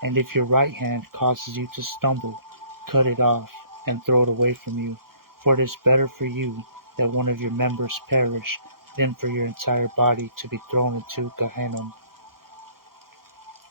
And if your right hand causes you to stumble, cut it off and throw it away from you. For it is better for you that one of your members perish than for your entire body to be thrown into Gehenna.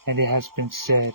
And it has been said,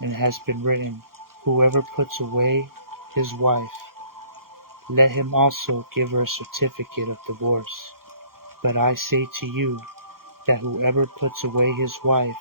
and it has been written, whoever puts away his wife, let him also give her a certificate of divorce. But I say to you that whoever puts away his wife,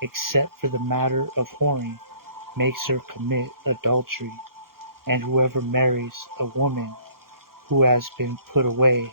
except for the matter of whoring, makes her commit adultery. And whoever marries a woman who has been put away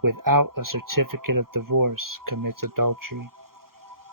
without a certificate of divorce commits adultery.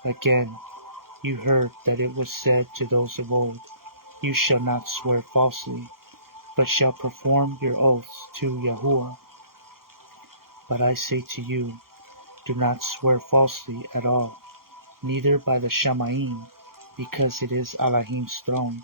Again, you heard that it was said to those of old, you shall not swear falsely, but shall perform your oaths to YAHUAH. But I say to you, do not swear falsely at all, neither by the Shamaym, because it is ALAHYM's throne,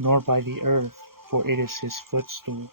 nor by the earth, for it is his footstool,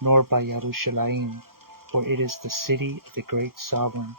nor by Yerushalayim, for it is the city of the great sovereign,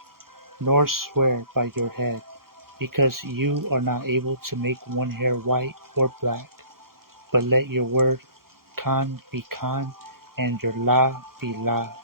nor swear by your head, because you are not able to make one hair white or black. But let your word Khan be Khan, and your La be La.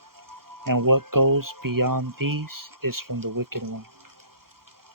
And what goes beyond these is from the wicked one.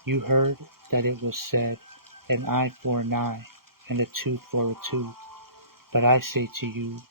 You heard that it was said, an eye for an eye, and a tooth for a tooth. But I say to you,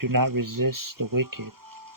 do not resist the wicked,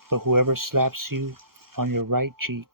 but whoever slaps you on your right cheek,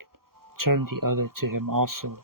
turn the other to him also.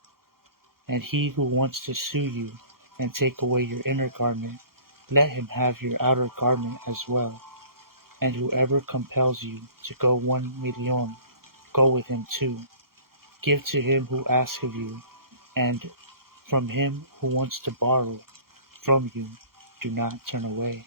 And he who wants to sue you and take away your inner garment, let him have your outer garment as well. And whoever compels you to go 1,000,000, go with him 2. Give to him who asks of you, and from him who wants to borrow from you, do not turn away.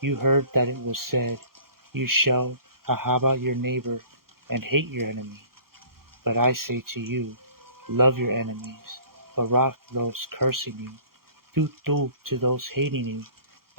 You heard that it was said, you shall Ahabah your neighbor and hate your enemy. But I say to you, love your enemies, barak those cursing you, do tov to those hating you,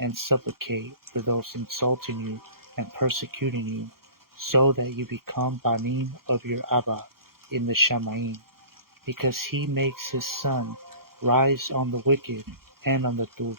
and supplicate for those insulting you and persecuting you, so that you become banim of your Abba in the Shamaym, because he makes his sun rise on the wicked and on the Tur,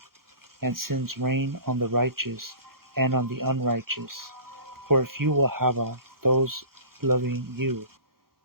and sends rain on the righteous and on the unrighteous. For if you will Ahabah those loving you,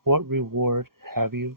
what reward have you?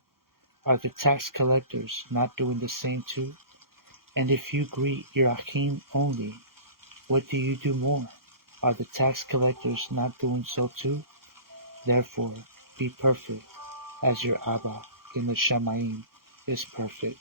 Are the tax collectors not doing the same too? And if you greet your ALAHYM only, what do you do more? Are the tax collectors not doing so too? Therefore, be perfect, as your Ahabah in the Shamaym is perfect.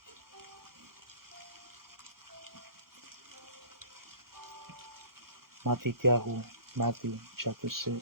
YAHUAH, Matthew chapter 6.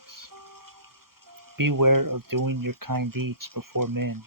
Beware of doing your kind deeds before men,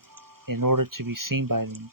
in order to be seen by them.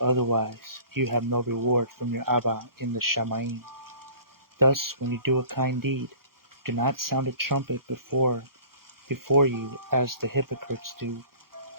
Otherwise, you have no reward from your Ahabah in the Shamaym. Thus, when you do a kind deed, do not sound a trumpet before you, as the hypocrites do,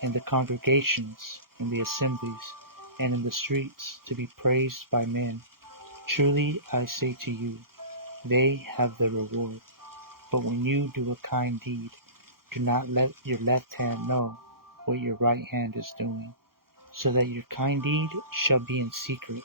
in the congregations, in the assemblies, and in the streets, to be praised by men. Truly I say to you, they have their reward. But when you do a kind deed, do not let your left hand know what your right hand is doing, so that your kind deed shall be in secret,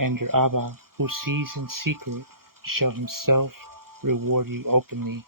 and your Ahabah, who sees in secret, shall himself reward you openly.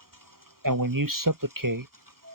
And when you supplicate,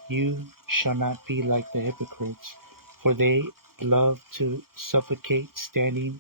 you shall not be like the hypocrites, for they love to supplicate standing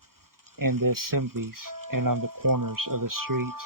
in the assemblies and on the corners of the streets,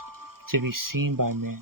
to be seen by men.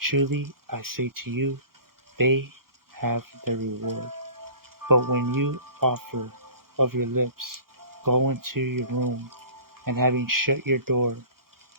Truly I say to you, they have their reward. But when you offer of your lips, go into your room, and having shut your door,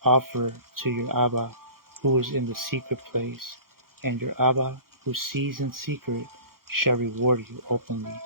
offer to your Ahabah who is in the secret place, and your Ahabah who sees in secret shall reward you openly.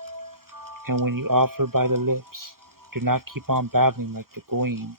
And when you offer by the lips, do not keep on babbling like the Goyim,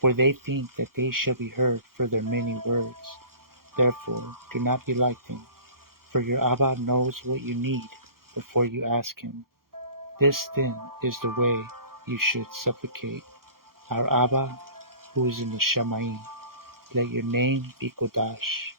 for they think that they shall be heard for their many words. Therefore, do not be like them, for your Ahabah knows what you need before you ask him. This then is the way you should supplicate. Our Ahabah, who is in the Shamaym, let your name be Kodash.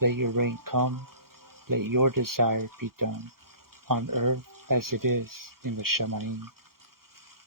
Let your reign come. Let your desire be done, on earth as it is in the Shamaym.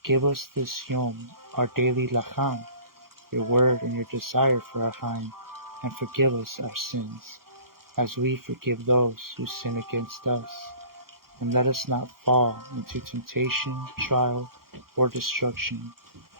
Give us this yom our daily ALAHYM, your word and your desire for ALAHYM, and forgive us our sins, as we forgive those who sin against us. And let us not fall into temptation, trial, or destruction,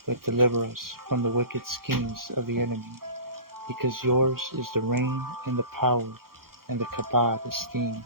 but deliver us from the wicked schemes of the enemy. Because yours is the reign and the power and the kabod esteem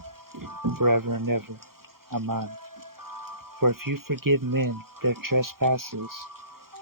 forever and ever. Amen. For if you forgive men their trespasses,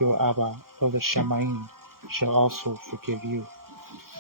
your Ahabah of the Shamaym shall also forgive you.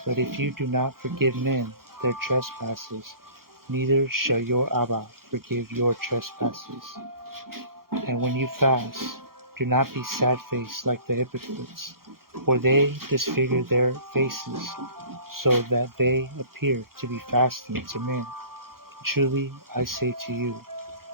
But if you do not forgive men their trespasses, neither shall your Ahabah forgive your trespasses. And when you fast, do not be sad-faced like the hypocrites, for they disfigure their faces, so that they appear to be fasting to men. Truly I say to you,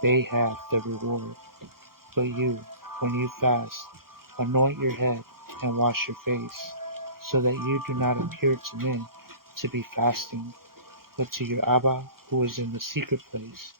they have their reward. But you, when you fast, anoint your head and wash your face, so that you do not appear to men to be fasting, but to your Ahabah who is in the secret place.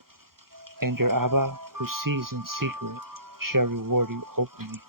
And your Ahabah who sees in secret shall reward you openly.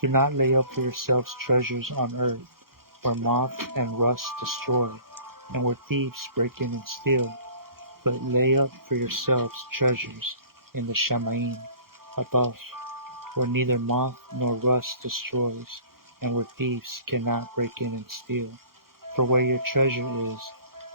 Do not lay up for yourselves treasures on earth, where moth and rust destroy, and where thieves break in and steal, but lay up for yourselves treasures in the Shamaym above, where neither moth nor rust destroys, and where thieves cannot break in and steal. For where your treasure is,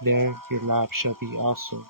there your lap shall be also.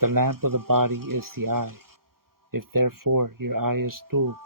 The lamp of the body is the eye. If therefore your eye is dull,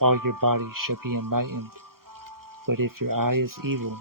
all your body shall be enlightened. But if your eye is evil,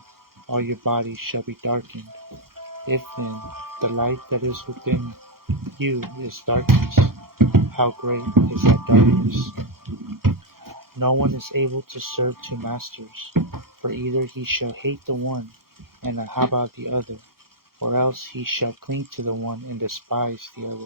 all your body shall be darkened. If then the light that is within you is darkness, how great is that darkness? No one is able to serve two masters, for either he shall hate the one and Ahabah the other, or else he shall cling to the one and despise the other.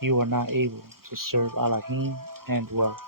You are not able to serve ALAHYM and wealth.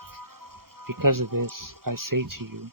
Because of this, I say to you,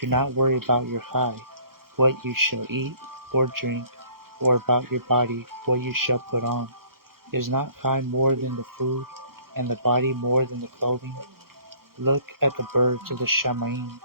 do not worry about your hide, what you shall eat or drink, or about your body, what you shall put on. Is not hide more than the food, and the body more than the clothing? Look at the birds of the Shamaym,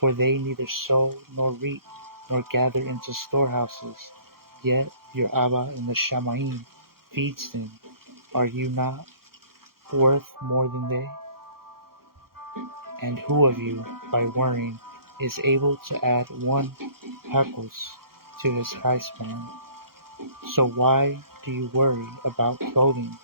For they neither sow nor reap nor gather into storehouses, yet your Abba in the Shamayim feeds them. Are you not worth more than they? And who of you, by worrying, is able to add 1 hakos to his lifespan? So why do you worry about clothing?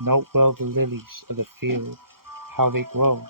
Note well the lilies of the field, how they grow.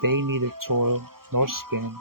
They neither toil nor spin.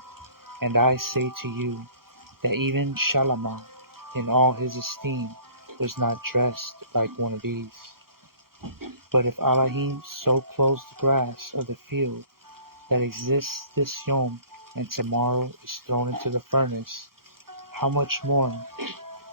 And I say to you that even Shalamah, in all his esteem, was not dressed like one of these. But if ALAHYM so clothes the grass of the field that exists this yom and tomorrow is thrown into the furnace, how much more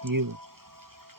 you,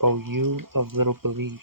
O you of little belief?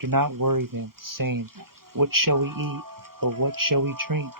Do not worry then, saying, what shall we eat, or what shall we drink?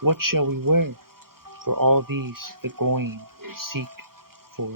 What shall we wear? For all these the Goyim seek for,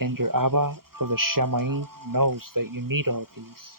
and your Abba of the Shamayim knows that you need all these.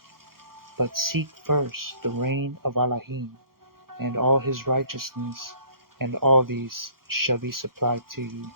But seek first the reign of ALAHYM and all his righteousness, and all these shall be supplied to you.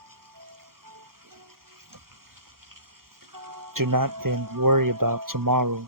Do not then worry about tomorrow,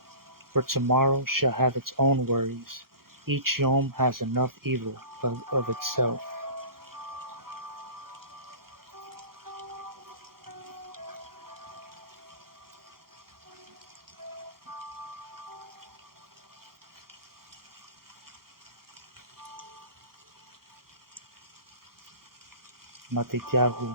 for tomorrow shall have its own worries. Each yom has enough evil of itself.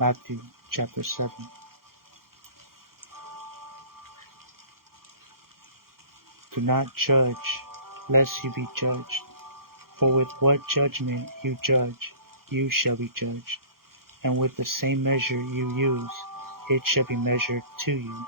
Matthew chapter 7. Do not judge, lest you be judged. For with what judgment you judge, you shall be judged. And with the same measure you use, it shall be measured to you.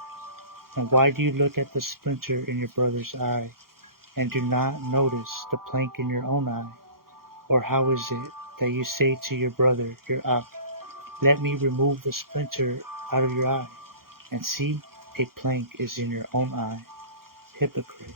And why do you look at the splinter in your brother's eye, and do not notice the plank in your own eye? Or how is it that you say to your brother, your Ak, let me remove the splinter out of your eye, and see, a plank is in your own eye? Hypocrite,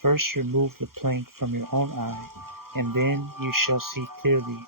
first remove the plank from your own eye, and then you shall see clearly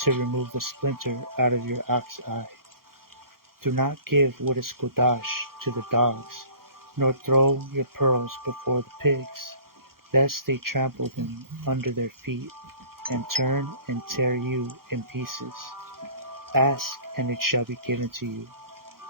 to remove the splinter out of your ox eye. Do not give what is kodash to the dogs, nor throw your pearls before the pigs, lest they trample them under their feet, and turn and tear you in pieces. Ask, and it shall be given to you.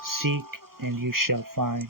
Seek, and you shall find.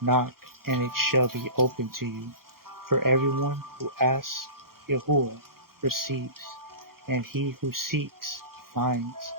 Knock, and it shall be opened to you. For everyone who asks, YAHUAH receives, and he who seeks finds,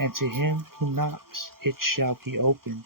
and to him who knocks it shall be opened.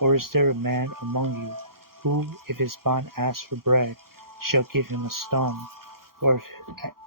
Or is there a man among you who, if his bond asks for bread, shall give him a stone? Or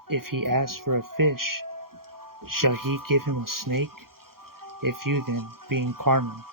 if he asks for a fish, shall he give him a snake? If you then, being carnal,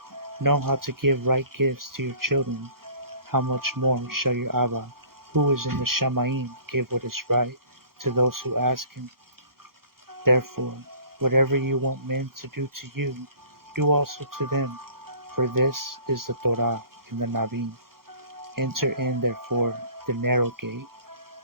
know how to give right gifts to your children, how much more shall your Abba, who is in the Shamayim, give what is right to those who ask him? Therefore, whatever you want men to do to you, do also to them, for this is the Torah and the Nabim. Enter in, therefore, the narrow gate,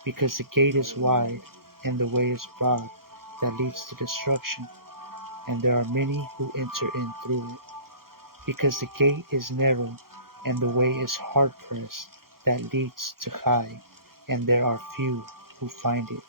because the gate is wide and the way is broad that leads to destruction, and there are many who enter in through it. Because the gate is narrow and the way is hard-pressed that leads to Chai, and there are few who find it.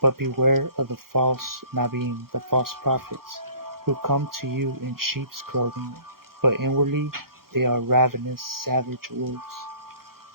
But beware of the false Nabim, the false prophets, who come to you in sheep's clothing, but inwardly they are ravenous, savage wolves.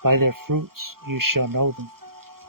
By their fruits you shall know them.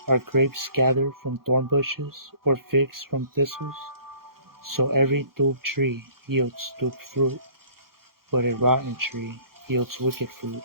Are grapes gathered from thorn bushes, or figs from thistles? So every doob tree yields doob fruit, but a rotten tree yields wicked fruit.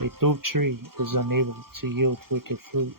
A doob tree is unable to yield wicked fruit,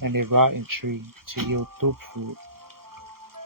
and a rotten tree to yield doob fruit.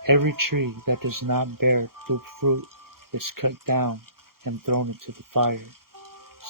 Every tree that does not bear doob fruit is cut down and thrown into the fire.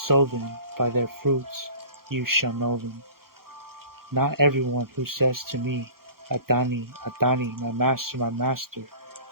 So then, by their fruits you shall know them. Not everyone who says to me, Adani, Adani, my master,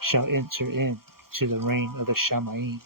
shall enter in to the reign of the Shamayim,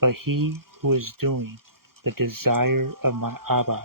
but he who is doing the desire of my Abba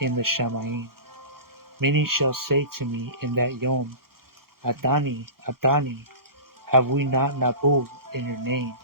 in the Shamayim. Many shall say to me in that yom, Adani, Adani, have we not Nabu in your name,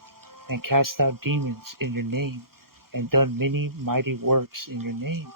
and cast out demons in your name, and done many mighty works in your name.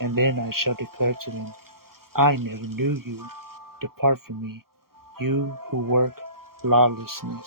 And then I shall declare to them, I never knew you. Depart from me, you who work lawlessness.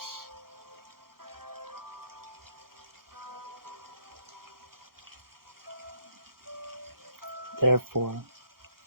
Therefore,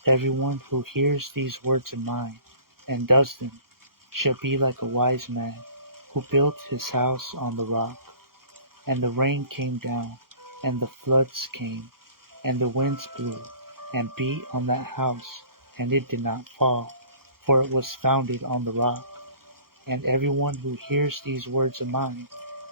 everyone who hears these words of mine and does them shall be like a wise man who built his house on the rock. And the rain came down, and the floods came, and the winds blew and beat on that house, and it did not fall, for it was founded on the rock. And everyone who hears these words of mine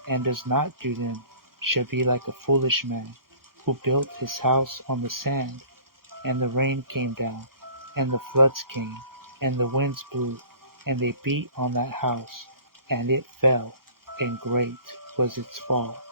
and does not do them shall be like a foolish man who built his house on the sand. And the rain came down, and the floods came, and the winds blew, and they beat on that house, and it fell, and great was its fall.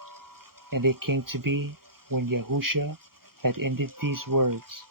And it came to be, when YAHUAH had ended these words,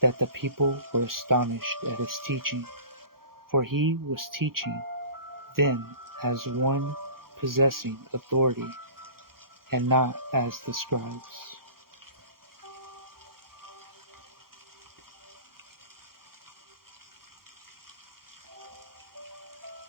that the people were astonished at his teaching. For he was teaching them as one possessing authority, and not as the scribes.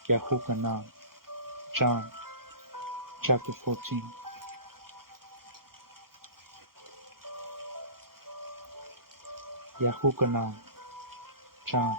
YAHUAH, John chapter 14. YAHUAH, John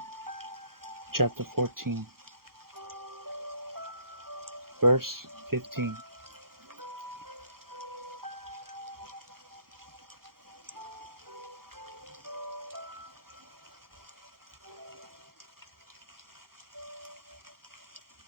chapter 14, verse 15.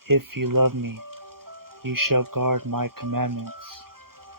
If you love me, you shall guard my commandments,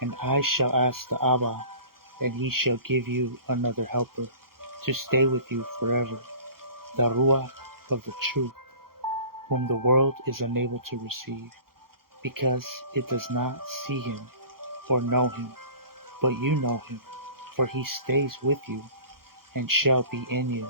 and I shall ask the Ahabah, and he shall give you another helper to stay with you forever, the Ruach of the truth, whom the world is unable to receive, because it does not see him or know him. But you know him, for he stays with you and shall be in you.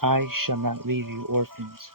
I shall not leave you orphans.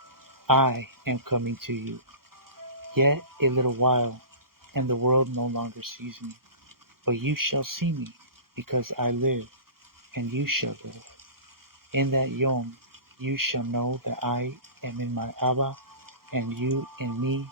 I am coming to you. Yet a little while, and the world no longer sees me. But you shall see me, because I live, and you shall live. In that yom you shall know that I am in my Ahabah, and you in me,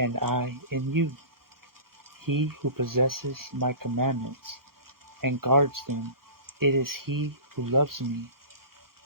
and I in you. He who possesses my commandments and guards them, it is he who loves me,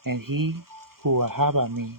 and he who Ahabah me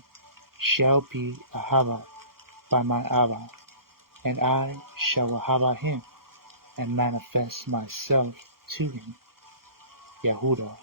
shall be Ahabah by my Ahabah, and I shall Ahabah him, and manifest myself to him. YAHUAH,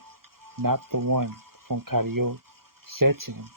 not the one from Kariot, said to him,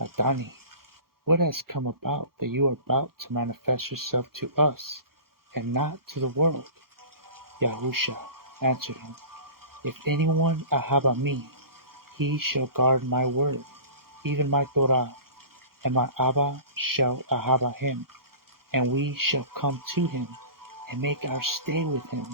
Adani, what has come about that you are about to manifest yourself to us, and not to the world? YAHUAH answered him, if anyone Ahabah me, he shall guard my word, even my Torah, and my Ahabah shall Ahabah him, and we shall come to him, and make our stay with him.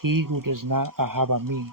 He who does not Ahabah me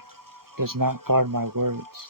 does not guard my words,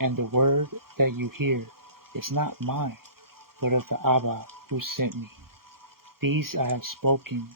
and the word that you hear is not mine, but of the Ahabah who sent me. These I have spoken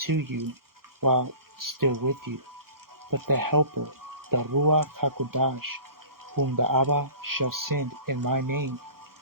to you while still with you. But the Helper, the Ruach HaKodesh, whom the Ahabah shall send in my name,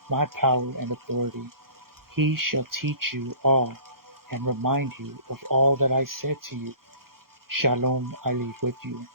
my power and authority, he shall teach you all and remind you of all that I said to you. Shalom I leave with you.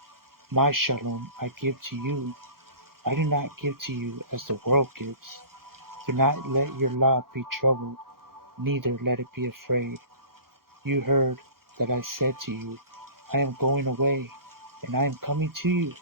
My shalom I give to you. I do not give to you as the world gives. Do not let your lot be troubled, neither let it be afraid. You heard that I said to you, I am going away, and I am coming to you.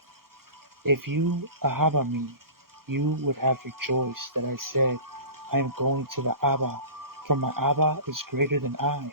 If you Ahabah me, you would have rejoiced that I said, I am going to the Ahabah, for my Ahabah is greater than I.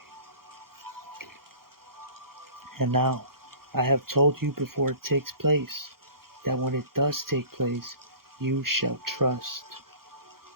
And now, I have told you before it takes place, that when it does take place, you shall trust.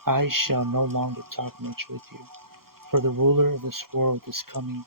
I shall no longer talk much with you, for the ruler of this world is coming,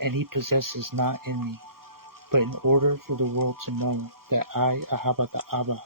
and he possesses not in me. But in order for the world to know that I Ahabah the Ahabah,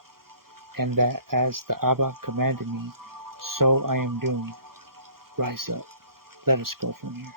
and that as the Ahabah commanded me, so I am doing. Rise up, let us go from here.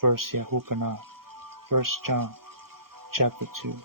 First YAHUAH, 1 John, chapter 2,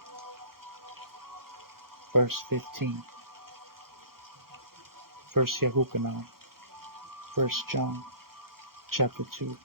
verse 15. First YAHUAH, 1 John, chapter 2,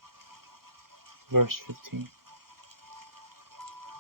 verse 15.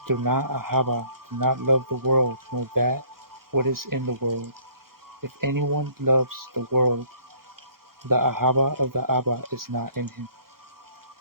Do not Ahabah, do not love the world, nor that what is in the world. If anyone loves the world, the Ahabah of the Abbah is not in him.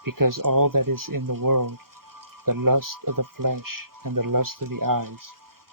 Because all that is in the world, the lust of the flesh, and the lust of the eyes,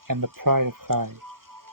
and the pride of life,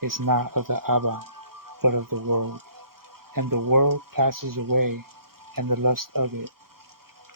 is not of the Abbah, but of the world. And the world passes away, and the lust of it.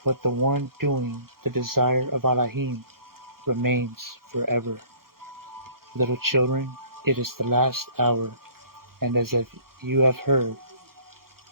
But the one doing the desire of ALAHYM remains forever. Little children, it is the last hour, and as if you have heard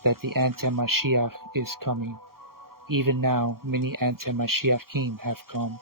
that the Anti-Mashiach is coming, even now many Anti-Mashiachim have come.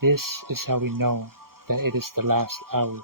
This is how we know that it is the last hour.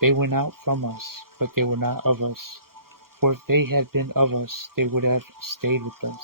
They went out from us, but they were not of us. For if they had been of us, they would have stayed with us.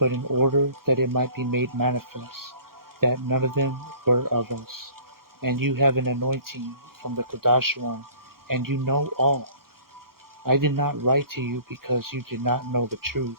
But in order that it might be made manifest that none of them were of us. And you have an anointing from the Kodash One, and you know all. I did not write to you because you did not know the truth,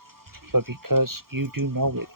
but because you do know it,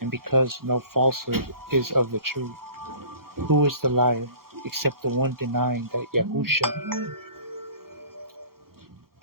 and because no falsehood is of the truth. Who is the liar, except the one denying that Yahushua?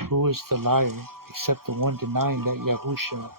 Who is the liar, except the one denying that Yahushua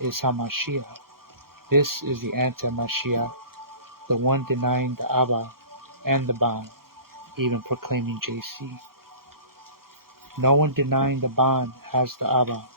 is Hamashiach? This is the Anti-Mashiach, the one denying the Abba and the Ban, even proclaiming JC. No one denying the Ban has the Abba.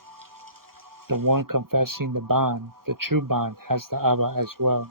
The one confessing the Ban, the true Ban, has the Abba as well.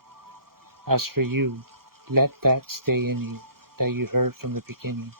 As for you, let that stay in you, that you heard from the beginning.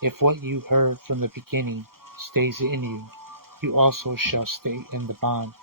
If what you heard from the beginning stays in you, you also shall stay in the Ban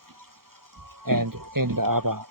and in the Abba.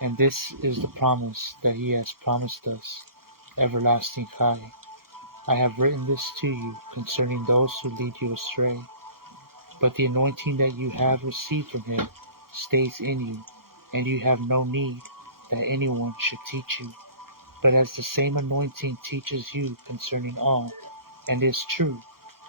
And this is the promise that he has promised us, everlasting Chai. I have written this to you concerning those who lead you astray. But the anointing that you have received from him stays in you, and you have no need that anyone should teach you. But as the same anointing teaches you concerning all, and is true,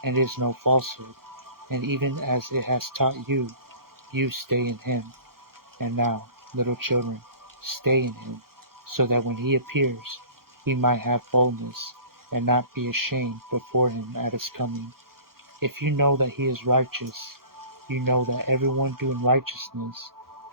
and is no falsehood, and even as it has taught you, you stay in him. And now, little children, stay in him, so that when he appears, we might have boldness, and not be ashamed before him at his coming. If you know that he is righteous, you know that everyone doing righteousness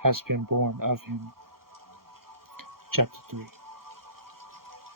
has been born of him. Chapter 3.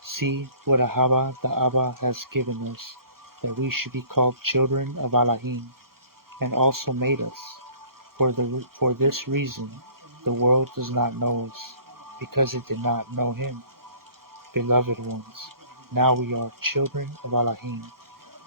See what Ahabah the Abba has given us, that we should be called children of ALAHYM, and also made us. For this reason, the world does not know us, because it did not know him. Beloved ones, now we are children of ALAHYM,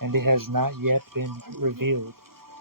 and it has not yet been revealed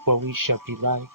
what we shall be like.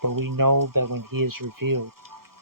But we know that when he is revealed,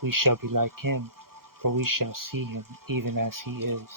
we shall be like him, for we shall see him even as he is.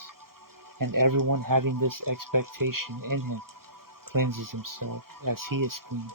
And everyone having this expectation in him cleanses himself as he is clean.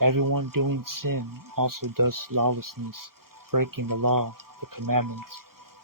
Everyone doing sin also does lawlessness, breaking the law, the commandments,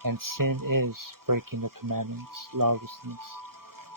and sin is breaking the commandments, lawlessness.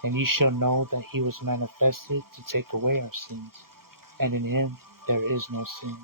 And ye shall know that he was manifested to take away our sins, and in him there is no sin.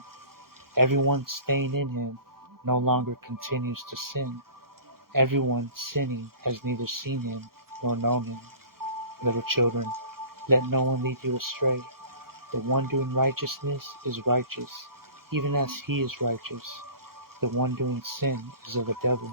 Everyone staying in him no longer continues to sin. Everyone sinning has neither seen him nor known him. Little children, let no one lead you astray. The one doing righteousness is righteous, even as he is righteous. The one doing sin is of the devil,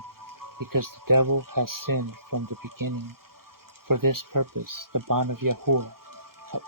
because the devil has sinned from the beginning. For this purpose the bond of YAHUAH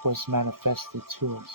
was manifested to us,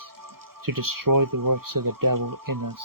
to destroy the works of the devil in us.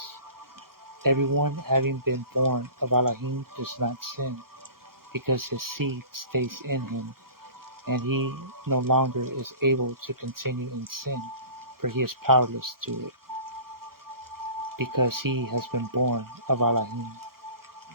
Everyone having been born of ALAHYM does not sin, because his seed stays in him, and he no longer is able to continue in sin, for he is powerless to it, because he has been born of ALAHYM.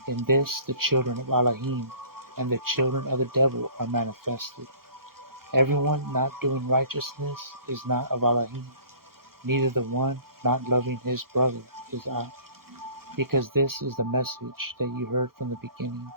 In this the children of ALAHYM and the children of the devil are manifested. Everyone not doing righteousness is not of ALAHYM, neither the one not loving his brother is of. Because this is the message that you heard from the beginning,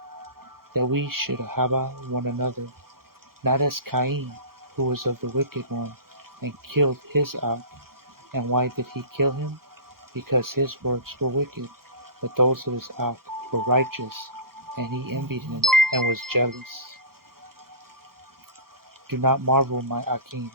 that we should Ahabah one another, not as Cain, who was of the wicked one, and killed his ox. And why did he kill him? Because his works were wicked, but those of his ox were righteous, and he envied him and was jealous. Do not marvel, my Akim,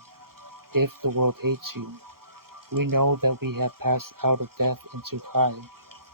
if the world hates you. We know that we have passed out of death into life,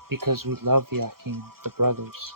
because we love the Akim, the brothers.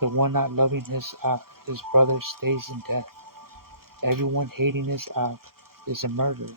The one not loving his brother stays in death. Everyone hating his is a murderer,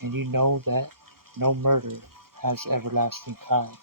and you know that no murder has everlasting life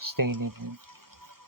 staying in him.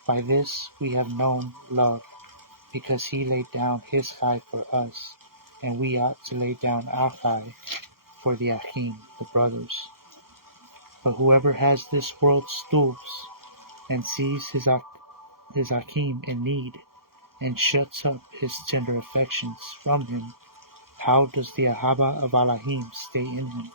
By this we have known love, because he laid down his life for us, and we ought to lay down our life for the Achim, the brothers. But whoever has this world stoops and sees his Achim in need, and shuts up his tender affections from him, how does the Ahabah of ALAHYM stay in him?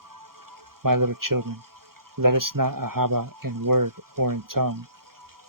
My little children, let us not Ahabah in word or in tongue,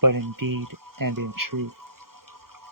but in deed and in truth.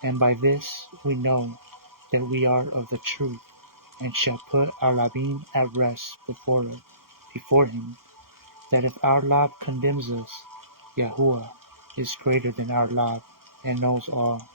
And by this we know that we are of the truth, and shall put our Labim at rest before him, that if our love condemns us, YAHUAH is greater than our love, and knows all.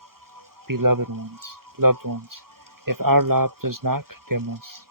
Beloved ones, loved ones, if our love does not condemn us,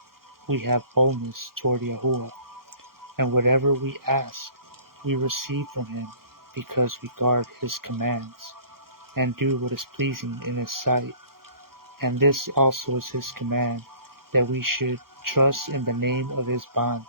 we have boldness toward YAHUAH, and whatever we ask, we receive from him, because we guard his commands, and do what is pleasing in his sight. And this also is his command, that we should trust in the name of his bond,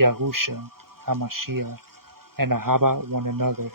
Yahusha HaMashiach, and Ahabah one another,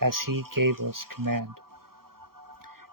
as he gave us command.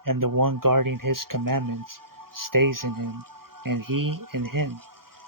And the one guarding his commandments stays in him, and he in him.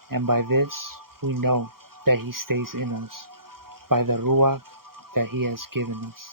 And by this we know that he stays in us, by the Ruach that he has given us.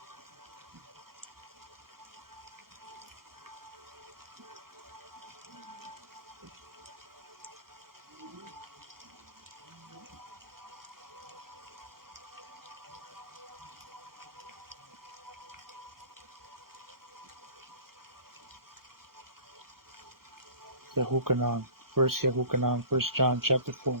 Yahukanan, verse Yahukanan, 1 John chapter 4.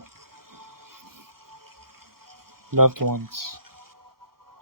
Loved ones,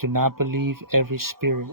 do not believe every spirit,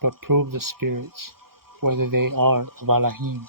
but prove the spirits, whether they are of ALAHYM,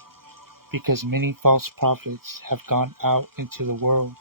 because many false prophets have gone out into the world.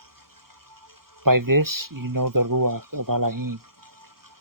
By this you know the Ruach of ALAHYM.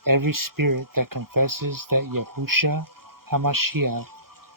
Every spirit that confesses that Yahusha HaMashiach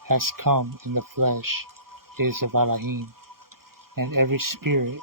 has come in the flesh is of ALAHYM, and every spirit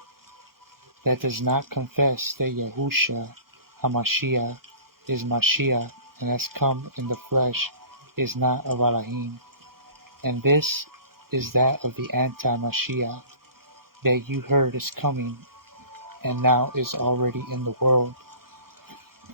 that does not confess that Yahusha HaMashiach is Mashiach and has come in the flesh is not of ALAHYM. And this is that of the anti-Mashiach that you heard is coming and now is already in the world.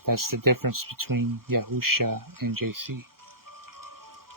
That's the difference between Yahusha and JC.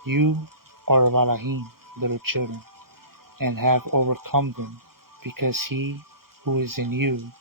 You are of ALAHYM, little children, and have overcome them, because he who is in you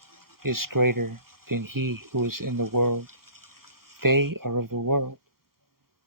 is greater than he who is in the world. They are of the world.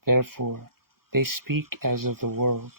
Therefore, they speak as of the world,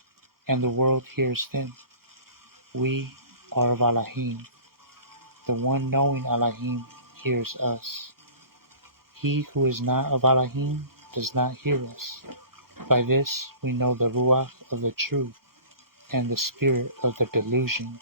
and the world hears them. We are of ALAHYM. The one knowing ALAHYM hears us. He who is not of ALAHYM does not hear us. By this we know the Ruach of the truth and the spirit of the delusion.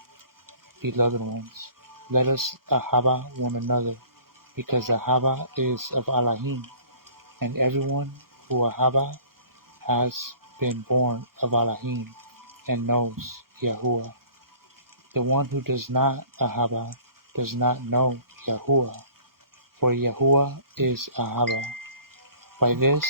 Beloved ones, let us Ahabah one another, because Ahabah is of ALAHYM, and everyone who Ahabah has been born of ALAHYM and knows YAHUAH. The one who does not Ahabah does not know YAHUAH, for YAHUAH is Ahabah. By this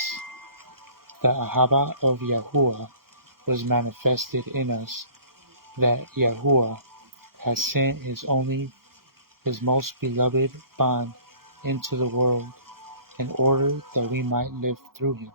the Ahabah of YAHUAH was manifested in us, that YAHUAH has sent his most beloved bond into the world, in order that we might live through him.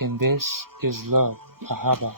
In this is love, Ahabah,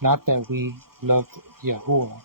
not that we loved YAHUAH,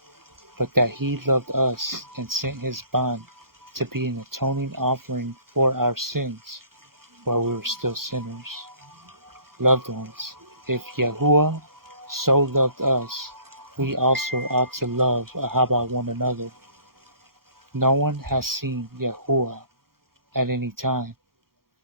but that he loved us and sent his bond to be an atoning offering for our sins while we were still sinners. Loved ones, if YAHUAH so loved us, we also ought to love Ahabah one another. No one has seen YAHUAH at any time.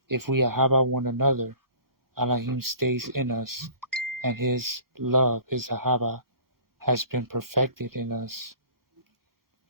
If we Ahabah one another, ALAHYM stays in us, and his love, his Ahabah, has been perfected in us.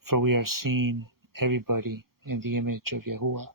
For we are seeing everybody in the image of YAHUAH.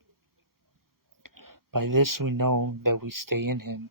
By this we know that we stay in him,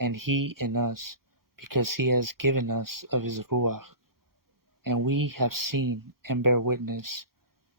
and he in us, because he has given us of his Ruach. And we have seen and bear witness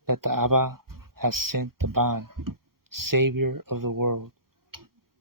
that the Abba has sent the Ban, Savior of the world.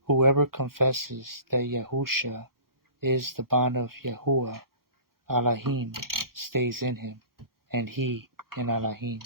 Whoever confesses that Yahusha is the Ban of Yahuwah, ALAHYM stays in him, and he in ALAHYM.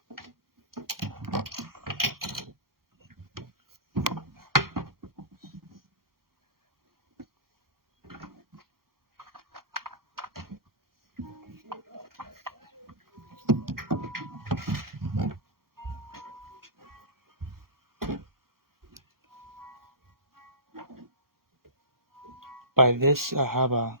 By this Ahabah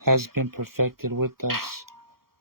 has been perfected with us,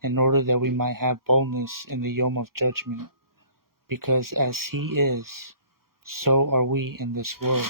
in order that we might have boldness in the yom of judgment, because as he is, so are we in this world.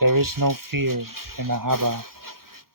There is no fear in Ahabah,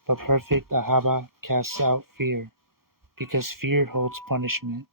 but perfect Ahabah casts out fear, because fear holds punishment,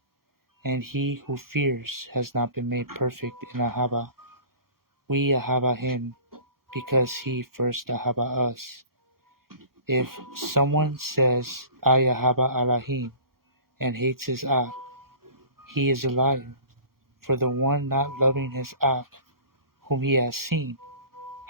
and he who fears has not been made perfect in Ahabah. We Ahabah him, because he first Ahabah us. If someone says, I Ahabah ALAHYM, and hates his Ak, he is a liar. For the one not loving his Ak, whom he has seen,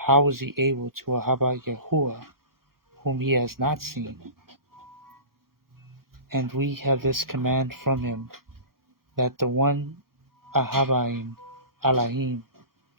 how is he able to Ahabah YAHUAH, whom he has not seen? And we have this command from him, that the one Ahabahim ALAHYM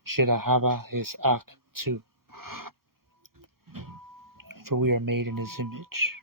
should Ahabah his Ak too. For we are made in his image.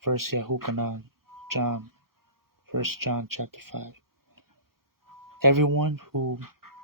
First YAHUAH, John, 1 John chapter 5. Everyone who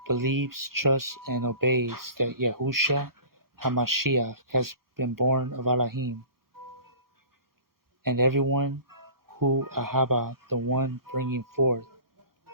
believes, trusts, and obeys that Yahusha HaMashiach has been born of ALAHYM, and everyone who Ahabah the one bringing forth,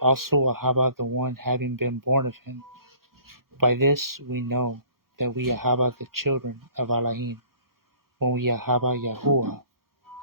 also Ahabah the one having been born of him. By this we know that we Ahabah the children of ALAHYM, when we Ahabah YAHUAH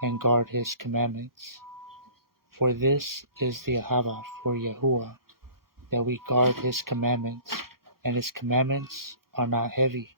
and guard his commandments. For this is the Ahabah for YAHUAH, that we guard his commandments, and his commandments are not heavy,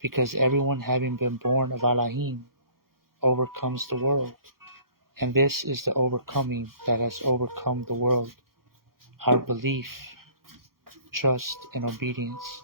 because everyone having been born of ALAHYM overcomes the world. And this is the overcoming that has overcome the world, our belief, trust, and obedience,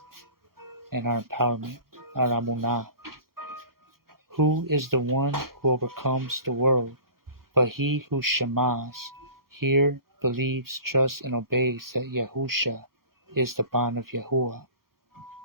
and our empowerment, our amunah. Who is the one who overcomes the world, but he who shamas, here believes, trusts, and obeys that Yahusha is the bond of Yahuwah.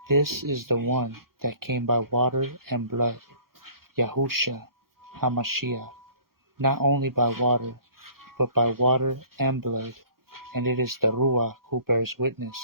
This is the one that came by water and blood, Yahusha HaMashiach, not only by water, but by water and blood, and it is the Ruach who bears witness,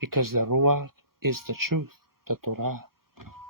because the Ruach is the truth, the Torah,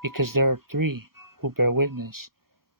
because there are three who bear witness,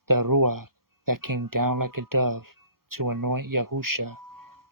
the Ruach that came down like a dove to anoint Yahusha,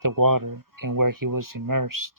the water in where he was immersed,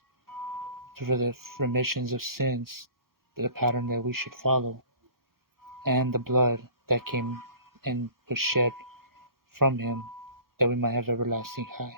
for the remissions of sins, the pattern that we should follow, and the blood that came and was shed from him, that we might have everlasting high.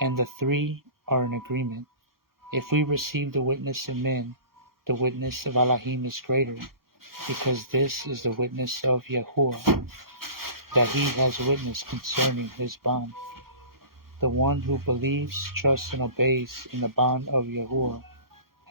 And the three are in agreement. If we receive the witness of men, the witness of ALAHYM is greater, because this is the witness of Yahuwah, that he has witnessed concerning his bond. The one who believes, trusts, and obeys in the bond of Yahuwah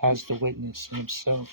has the witness in himself.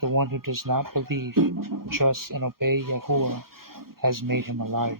The one who does not believe, trust, and obey Yahuwah has made him a liar,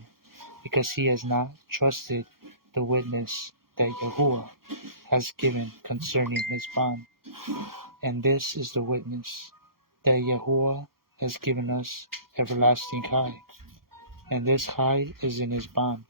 because he has not trusted the witness that Yahuwah has given concerning his bond. And this is the witness, that YAHUAH has given us everlasting high, and this high is in his bond.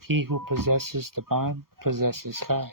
He who possesses the bond possesses high,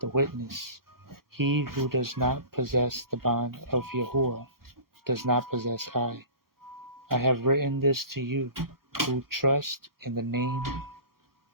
the witness. He who does not possess the bond of YAHUAH does not possess high. I have written this to you who trust in the name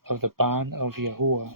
of the bond of YAHUAH,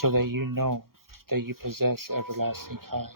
so that you know that you possess everlasting high,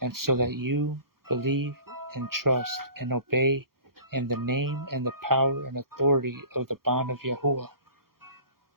and so that you believe and trust and obey in the name and the power and authority of the bond of YAHUAH.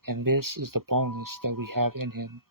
And this is the boldness that we have in him,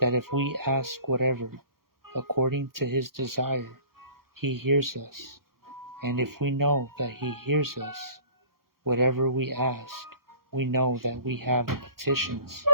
that if we ask whatever according to his desire, he hears us. And if we know that he hears us, whatever we ask, we know that we have the petitions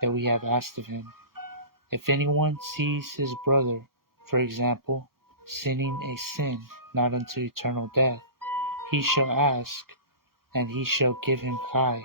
that we have asked of him. If anyone sees his brother, for example, sinning a sin not unto eternal death, he shall ask, and he shall give him high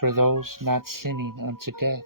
for those not sinning unto death.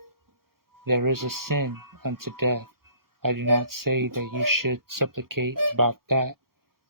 There is a sin unto death. I do not say that you should supplicate about that,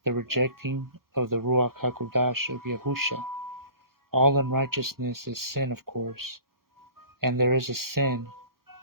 the rejecting of the Ruach HaKodesh of Yahusha. All unrighteousness is sin, of course, and there is a sin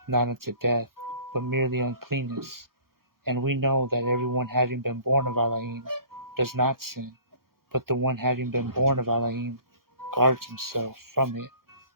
not unto death, but merely uncleanness. And we know that everyone having been born of ALAHYM does not sin, but the one having been born of ALAHYM guards himself from it,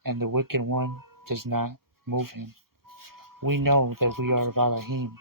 and the wicked one does not move him. We know that we are of ALAHYM,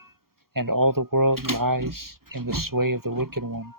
and all the world lies in the sway of the wicked one.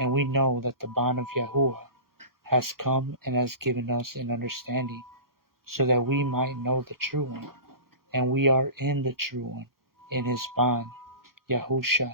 And we know that the bond of YAHUAH has come and has given us an understanding, so that we might know the true one. And we are in the true one, in his bond, Yahusha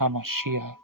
HaMashiach.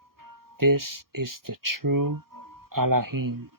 This is the true ALAHYM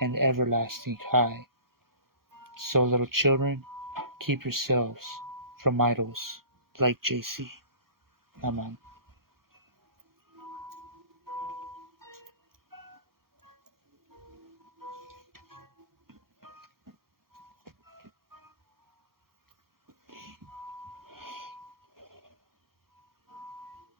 and everlasting high. So, little children, keep yourselves from idols like JC. Amen.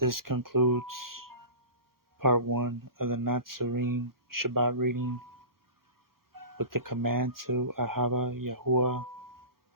This concludes part 1 of the Natsarym Shabbat reading with the command to Ahabah, YAHUAH,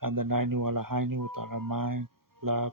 and the Nainu ALAHYM with all our mind, love,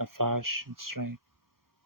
nafash, and strength,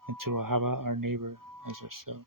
and to Ahabah, our neighbor, as ourselves.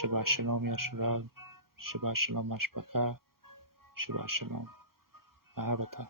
Shabbat Shalom Yasharab, Shabbat Shalom Mashpachah, Shabbat Shalom Ahabah.